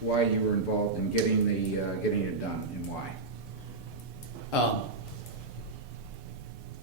why you were involved in getting it done, and why.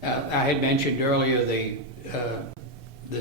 I had mentioned earlier the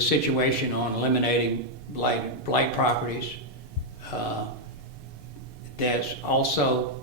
situation on eliminating blight properties. There's also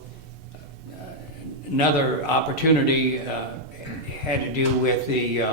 another opportunity had to do with the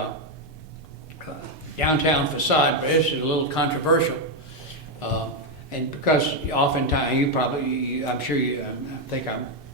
downtown facade, but this is a little controversial. And because oftentimes I'm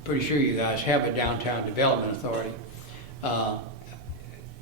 pretty sure you guys have a downtown development authority.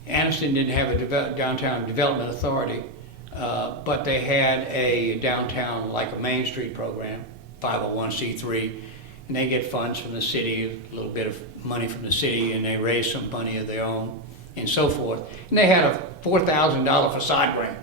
Anniston didn't have a downtown development authority, but they had a downtown, like a Main Street program, 501c3, and they get funds from the city, a little bit of money from the city, and they raise some money of their own, and so forth. And they had a $4,000 facade grant,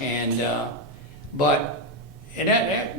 and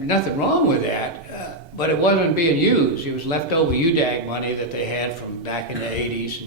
nothing wrong with that, but it wasn't being used. It was leftover UDAG money that they had from back in the 80s,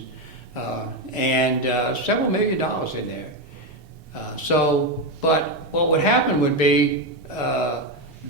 and several $1 million in there. But what would happen would be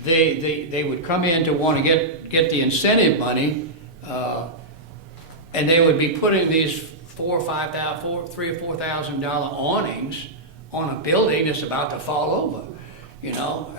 they would come in to want to get the incentive money, and they would be putting these $3,000 or $4,000 awnings on a building that's about to fall over, you know.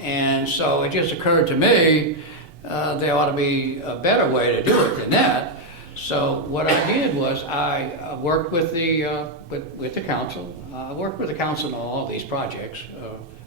And so it just occurred to me there ought to be a better way to do it than that. So what I did was I worked with the council. I worked with the council on all these projects,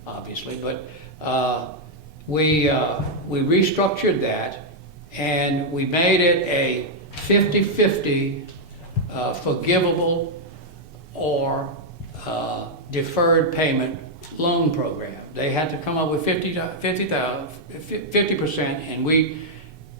obviously, but we restructured that, and we made it a 50-50 forgivable or deferred payment loan program. They had to come up with 50%,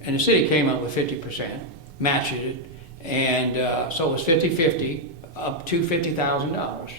and the city came up with 50%, matched it, and so it was 50-50 up to $50,000.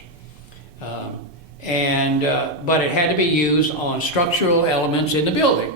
But it had to be used on structural elements in the building.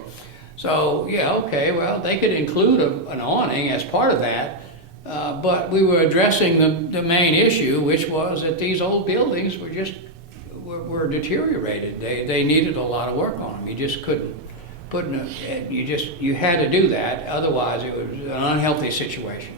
So, yeah, okay, well, they could include an awning as part of that, but we were addressing the main issue, which was that these old buildings were deteriorated. They needed a lot of work on them. You just couldn't you had to do that, otherwise it was an unhealthy situation.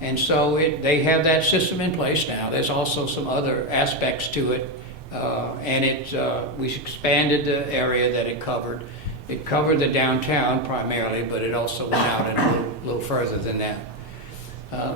And so they have that system in place now. There's also some other aspects to it, and we expanded the area that it covered. It covered the downtown primarily, but it also went out a little further than that.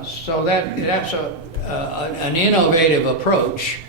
So that's an innovative approach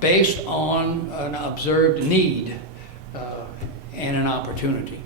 based on an observed need and an opportunity.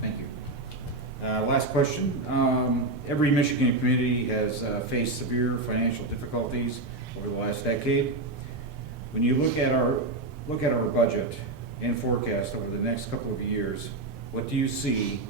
Thank you. Last question. Every Michigan community has faced severe financial difficulties over the last decade. When you look at our budget and forecast over the next couple of years, what do you see,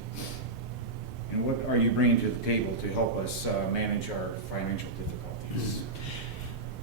and what are you bringing to the table to help us manage our financial difficulties?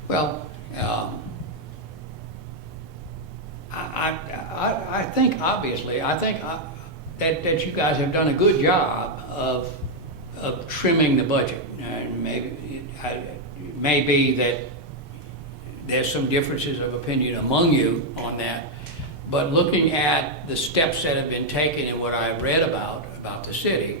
Well, I think obviously, that you guys have done a good job of trimming the budget. And maybe it may be that there's some differences of opinion among you on that, but looking at the steps that have been taken and what I've read about the city,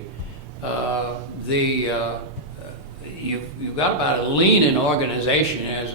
you've got about as lean an organization as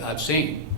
I've seen.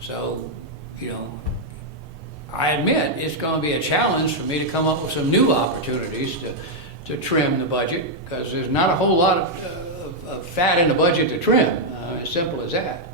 So, you know, I admit it's going to be a challenge for me to come up with some new opportunities to trim the budget, because there's not a whole lot of fat in the budget to trim, as simple as that.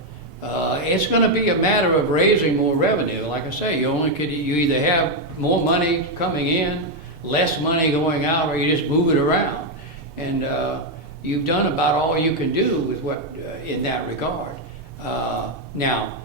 It's going to be a matter of raising more revenue. Like I say, you either have more money coming in, less money going out, or you just move it around. And you've done about all you can do with in that regard. Now,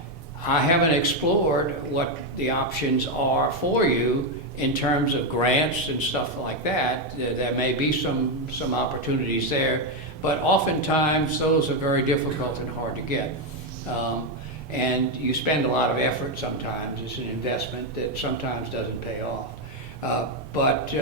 I haven't explored what the options are for you in terms of grants and stuff like that. There may be some opportunities there, but oftentimes those are very difficult and hard to get. And you spend a lot of effort sometimes. It's an investment that sometimes doesn't pay off. But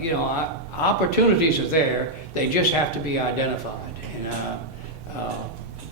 you know, opportunities are there. They just have to be identified. And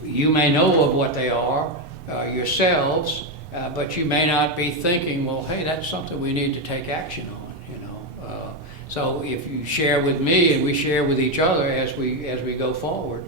you may know of what they are yourselves, but you may not be thinking, well, hey, that's something we need to take action on. You know, so if you share with me and we share with each other as we go forward,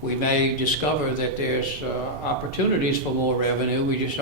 we may discover that there's opportunities for more revenue. We just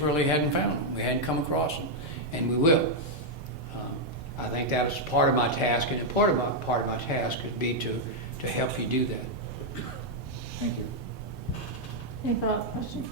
really hadn't found them. We hadn't come across them, and we will. I think that was part of my task, and part of my task would be to help you do that. Thank you. Any follow-up questions?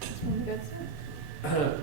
That's really good stuff.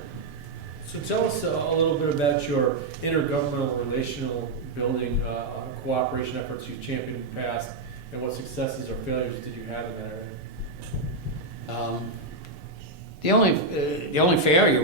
So tell us a little bit about your intergovernmental relational building cooperation efforts you've championed in the past, and what successes or failures did you have in that area? The only failure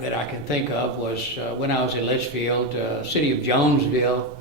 that I can think of was when I was in Litchfield, city of Jonesville,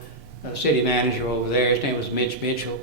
city manager over there. His name was Mitch Mitchell,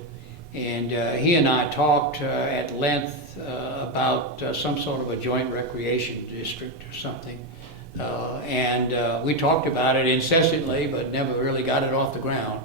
and he and I talked at length about some sort of a joint recreation district or something, and we talked about it incessantly, but never really got it off the ground.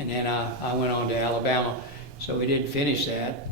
And then I went on to Alabama, so we didn't finish that.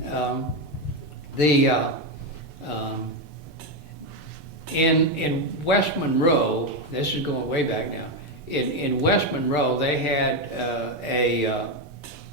In West Monroe, this is going way back now. In West Monroe, they had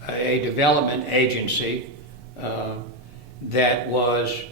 a development agency that was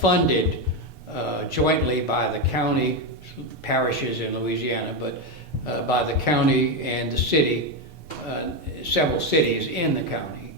funded jointly by the county, parishes in Louisiana, but by the county and the city, several cities in the county,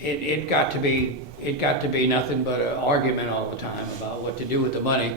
it got to be nothing but an argument all the time about what to do with the money.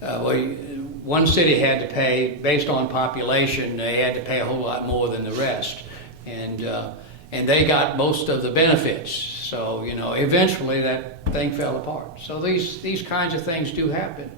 One city had to pay, based on population, they had to pay a whole lot more than the rest, and they got most of the benefits. So, eventually that thing fell apart. So these kinds of things do happen.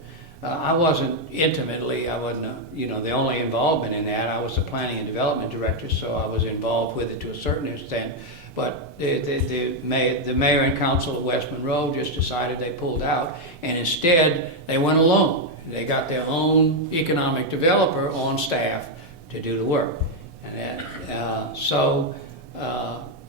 I wasn't the only involvement in that. I was the planning and development director, so I was involved with it to a certain extent. But the mayor and council of West Monroe just decided they pulled out, and instead they went alone. They got their own economic developer on staff to do the work. And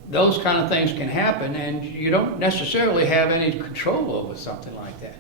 those kind of things can happen, and you don't necessarily have any control over something like that.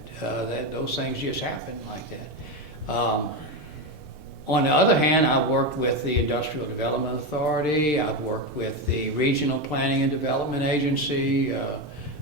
Those things just happen like that. On the other hand, I've worked with the Industrial Development Authority. I've worked with the Regional Planning and Development Agency.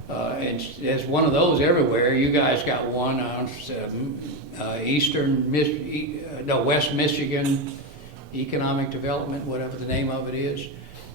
And there's one of those everywhere. You guys got one on West Michigan Economic Development, whatever the name of it is.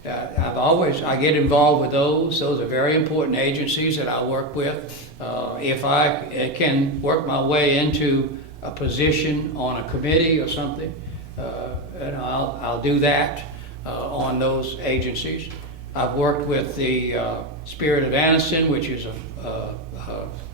I get involved with those. Those are very important agencies that I work with. If I can work my way into a position on a committee or something, and I'll do that on those agencies. I've worked with the Spirit of Anniston, which is a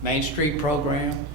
Main Street program.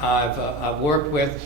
I've worked with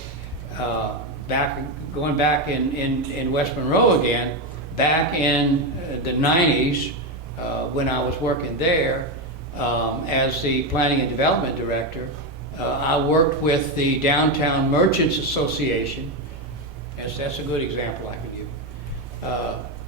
going back in West Monroe again. Back in the 90s, when I was working there as the Planning and Development Director, I worked with the Downtown Merchants Association. That's a good example I can give.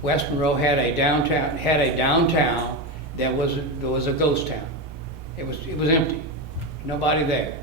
West Monroe had a downtown that was a ghost town. It was empty, nobody there.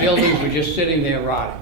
Buildings were just sitting there rotting.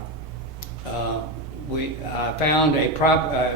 We found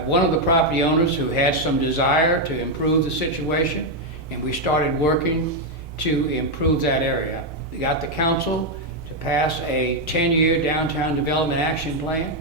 one of the property owners who had some desire to improve the situation, and we started working to improve that area. We got the council to pass a 10-year downtown development action plan.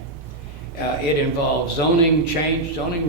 It involves zoning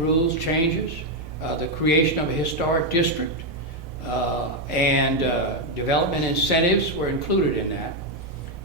rules changes, the creation of a historic district, and development incentives were included in that.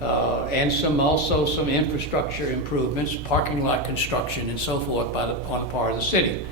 And also some infrastructure improvements, parking lot construction and so forth on the part of the city.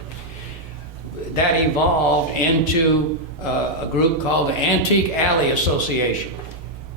That evolved into a group called the Antique Alley Association.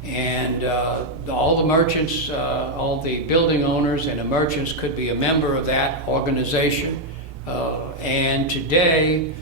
And all the merchants, all the building owners and the merchants could be a member of that organization. And today,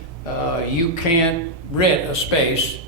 you can't rent a space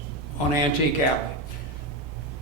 on Antique Alley.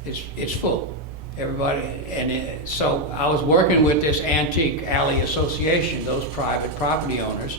It's full. Everybody, so I was working with this Antique Alley Association, those private property owners.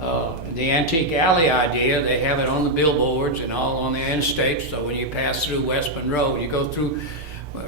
The Antique Alley idea, they have it on the billboards and all on the interstate, so when you pass through West Monroe, you go through,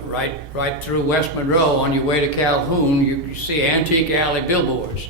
right through West Monroe on your way to Calhoun, you see Antique Alley billboards,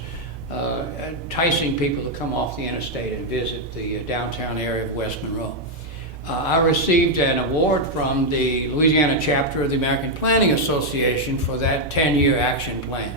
enticing people to come off the interstate and visit the downtown area of West Monroe. I received an award from the Louisiana chapter of the American Planning Association for that 10-year action plan.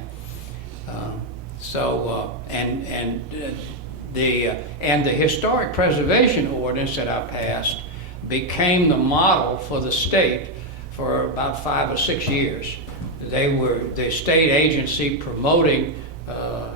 The historic preservation ordinance that I passed became the model for the state for about 5 or 6 years. They were the state agency promoting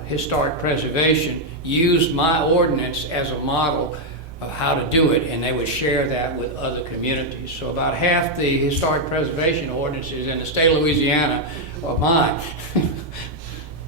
historic preservation used my ordinance as a model of how to do it, and they would share that with other communities. So about half the historic preservation ordinances in the state of Louisiana are mine.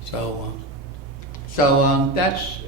So that's,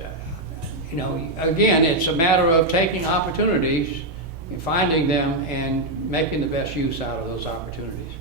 again, it's a matter of taking opportunities and finding them and making the best use out of those opportunities.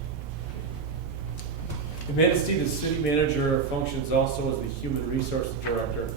In Manistee, the city manager functions also as the human resources director.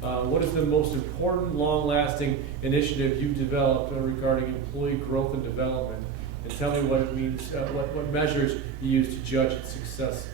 What is the most important, long-lasting initiative you've developed regarding employee growth and development? And tell me what it means, what measures you use to judge its success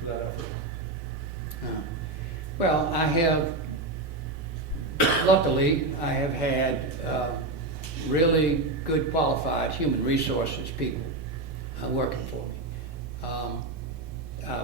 for that effort. Well, luckily, I have had really good qualified human resources people working for me.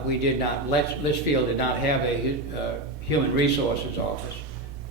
Litchfield did not have a human resources office.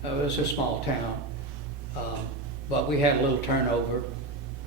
It was a small town, but we had a little turnover,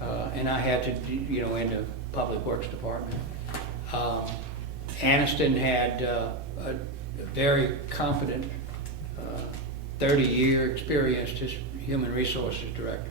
and I had to, in the public works department. Anniston had a very competent 30-year experience as human resources director.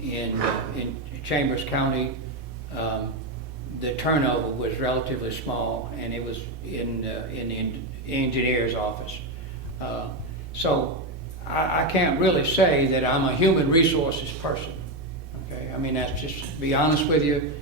In Chambers County, the turnover was relatively small, and it was in the engineer's office. So I can't really say that I'm a human resources person. Okay, I mean, that's just to be honest with you.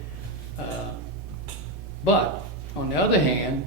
But on the other hand,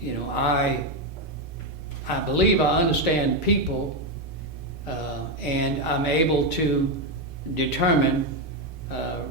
you know, I believe I understand people, and I'm able to determine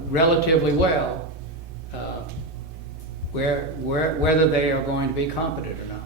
relatively well whether they are going to be competent or not.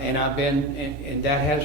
And and that has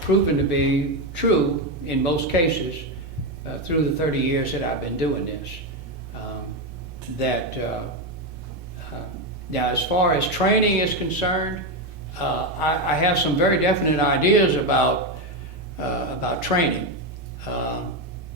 proven to be true in most cases through the 30 years that I've been doing this. Now, as far as training is concerned, I have some very definite ideas about training,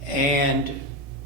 and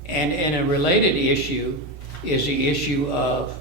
a related issue is the issue of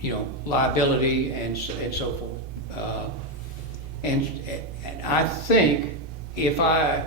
you know, liability and so forth. And I think if I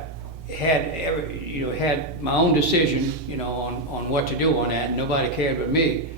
had ever, you know, had my own decision, you know, on what to do on that, nobody cared but me.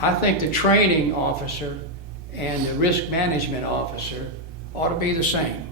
I think the training officer and the risk management officer ought to be the same.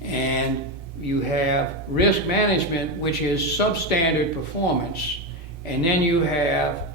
And you have risk management, which is substandard performance, and then you have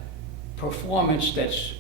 performance that's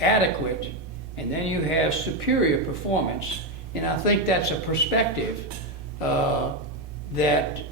adequate, and then you have superior performance. And I think that's a perspective that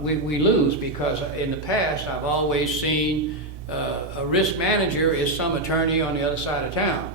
we lose, because in the past I've always seen a risk manager is some attorney on the other side of town,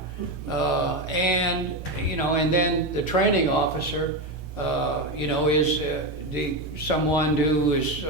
and you know, and then the training officer, you know, is someone who is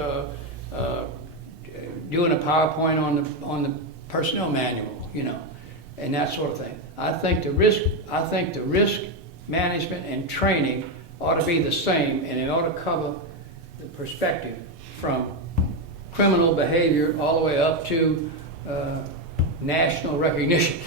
doing a PowerPoint on the personnel manual, you know, and that sort of thing. I think the risk management and training ought to be the same, and it ought to cover the perspective from criminal behavior all the way up to national recognition.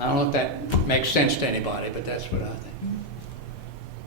I don't know if that makes sense to anybody, but that's what I think.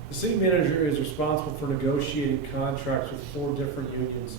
The city manager is responsible for negotiating contracts with 4 different unions.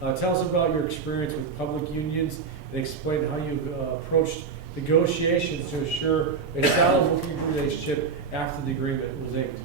Tell us about your experience with public unions and explain how you've approached negotiations to ensure a solid working relationship after the agreement was inked.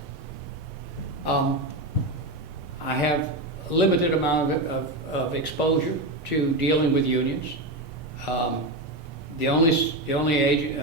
I have a limited amount of exposure to dealing with unions. The only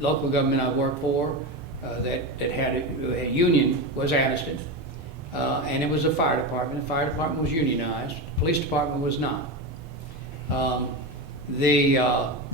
local government I worked for that had a union was Anniston, and it was a fire department. The fire department was unionized. The police department was not. The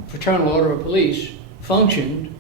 Fraternal Order of Police functioned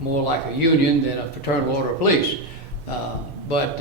more like a union than a Fraternal Order of Police, but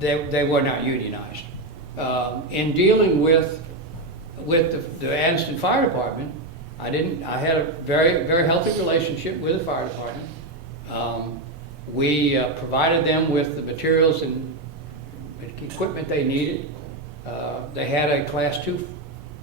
they were not unionized. In dealing with the Anniston Fire Department, I had a very, very healthy relationship with the fire department. We provided them with the materials and equipment they needed. They had a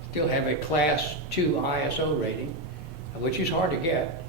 still have a Class 2 ISO rating, which is hard to get.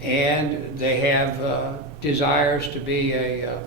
And they have desires to be a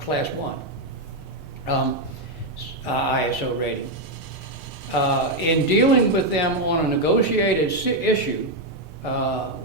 Class 1 ISO rating. In dealing with them on a negotiated issue,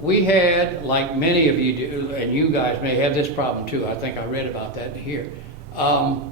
we had, like many of you do, and you guys may have this problem too, I think I read about that here. The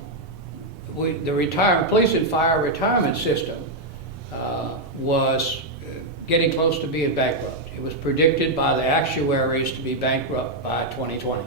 police and fire retirement system was getting close to being bankrupt. It was predicted by the actuaries to be bankrupt by 2020.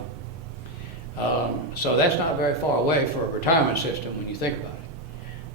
So that's not very far away for a retirement system when you think about it.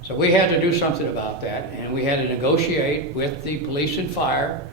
So we had to do something about that, and we had to negotiate with the police and fire.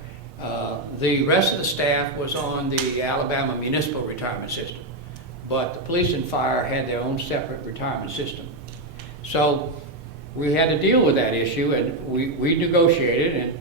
The rest of the staff was on the Alabama municipal retirement system, but the police and fire had their own separate retirement system. So we had to deal with that issue, and we negotiated, and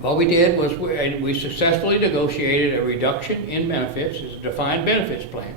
what we did was we successfully negotiated a reduction in benefits. It's a defined benefits plan,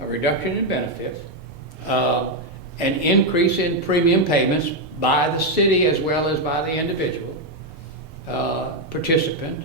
a reduction in benefits, an increase in premium payments by the city as well as by the individual, participant,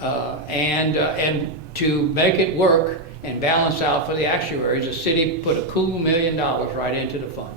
and to make it work and balance out for the actuaries, the city put a cool $1 million right into the fund,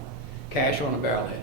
cash on a barrelhead.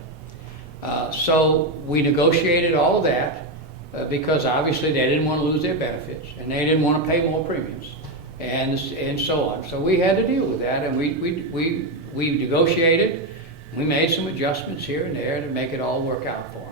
So we negotiated all of that because obviously they didn't want to lose their benefits and they didn't want to pay more premiums and so on. So we had to deal with that, and we negotiated. We made some adjustments here and there to make it all work out for them.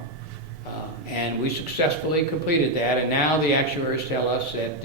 And we successfully completed that, and now the actuaries tell us that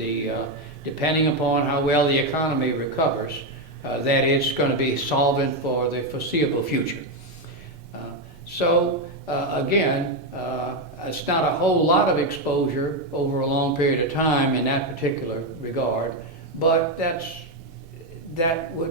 depending upon how well the economy recovers, that it's going to be solvent for the foreseeable future. Again, it's not a whole lot of exposure over a long period of time in that particular regard, but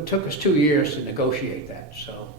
took us 2 years to negotiate that. So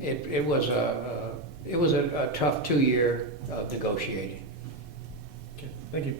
it was a tough 2 year of negotiating. Okay, thank you.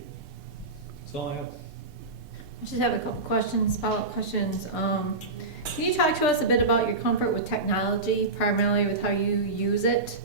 That's all I have. I just have a couple questions, follow-up questions. Can you talk to us a bit about your comfort with technology, primarily with how you use it?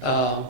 The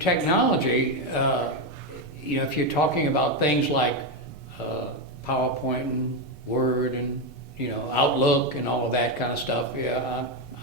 technology, if you're talking about things like PowerPoint and Word and Outlook and all of that kind of stuff,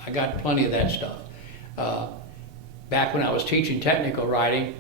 I got plenty of that stuff. Back when I was teaching technical writing,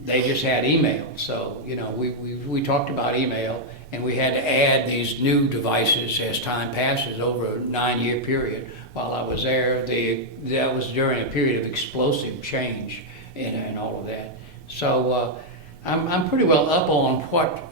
they just had email. So we talked about email, and we had to add these new devices as time passes over a 9-year period. While I was there, that was during a period of explosive change and all of that. So I'm pretty well up on what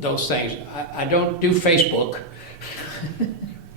those things. I don't do Facebook.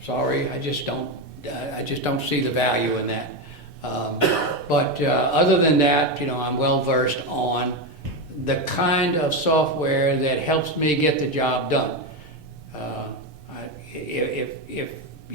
Sorry, I just don't see the value in that. But other than that, I'm well versed on the kind of software that helps me get the job done.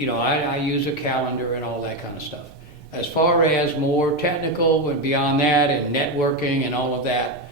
I use a calendar and all that kind of stuff. As far as more technical and beyond that and networking and all of that,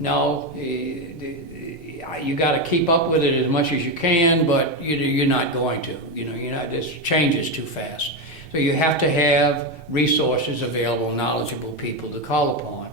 no, you got to keep up with it as much as you can, but you're not going to. This changes too fast. So you have to have resources available, knowledgeable people to call upon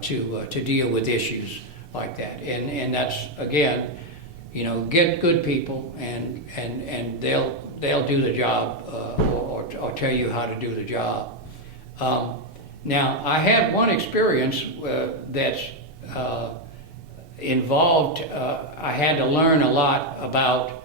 to deal with issues like that. And that's, again, get good people and they'll do the job or tell you how to do the job. Now, I had one experience that's involved, I had to learn a lot about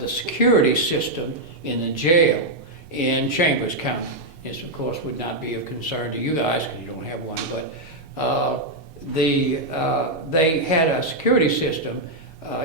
the security system in the jail in Chambers County. This, of course, would not be of concern to you guys because you don't have one, but they had a security system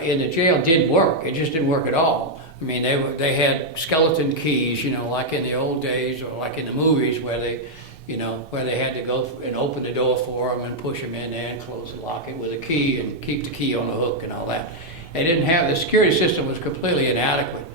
in the jail. Didn't work. It just didn't work at all. I mean, they had skeleton keys, like in the old days or like in the movies where they had to go and open the door for them and push them in there and close and lock it with a key and keep the key on the hook and all that. They didn't have, the security system was completely inadequate.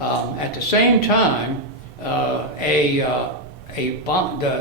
At the same time, the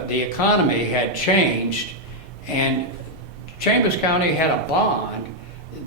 economy had changed, and Chambers County had a bond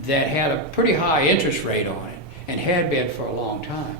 that had a pretty high interest rate on it and had been for a long time.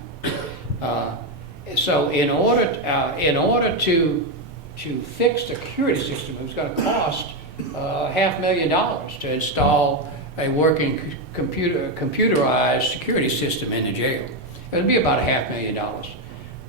So in order to fix the security system, it was going to cost $500,000 to install a working computerized security system in the jail. It would be about $500,000.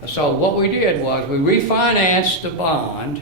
So what we did was we refinanced the bond,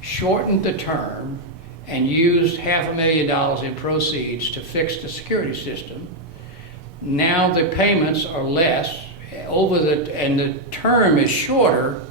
shortened the term, and used $500,000 in proceeds to fix the security system. Now the payments are less and the term is shorter,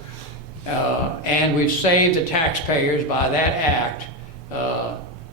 and we've saved the taxpayers by that act.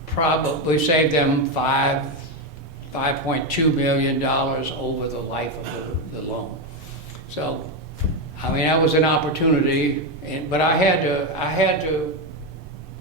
Probably saved them $5.2 million over the life of the loan. So, I mean, that was an opportunity, but I had to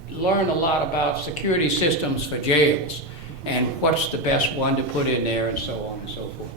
learn a lot about security systems for jails and what's the best one to put in there and so on and so forth.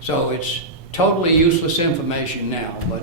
So it's totally useless information now, but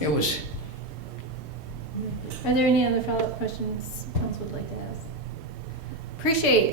it was. Are there any other follow-up questions council would like to ask? Appreciate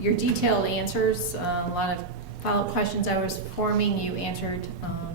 your detailed answers. A lot of follow-up questions I was forming, you answered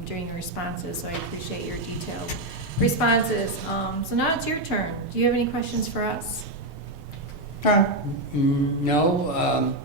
during your responses, so I appreciate your detailed responses. So now it's your turn. Do you have any questions for us? No,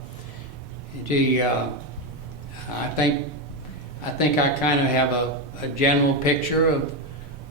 I think I kind of have a general picture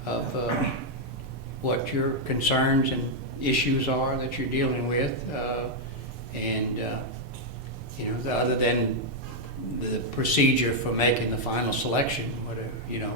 of what your concerns and issues are that you're dealing with, and you know, other than the procedure for making the final selection, whatever, you know,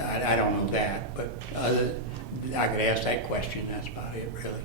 I don't know that, but I could ask that question. That's about it, really.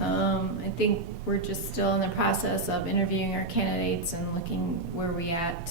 I think we're just still in the process of interviewing our candidates and looking where we at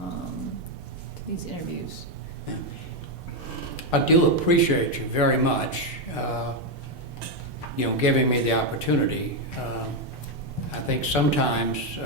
to these interviews. I do appreciate you very much, you know, giving me the opportunity. I think sometimes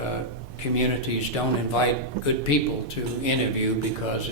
communities don't invite good people to interview because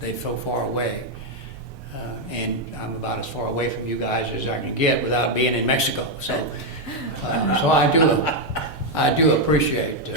they're so far away. And I'm about as far away from you guys as I can get without being in Mexico. So I do appreciate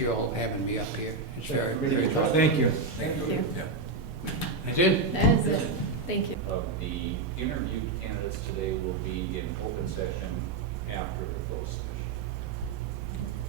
you all having me up here. It's very, very thoughtful. Thank you. Thank you. That's it. That is it. Thank you. Of the interviewed candidates today will be in open session after the closed session.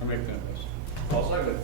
I make that list. I'll second.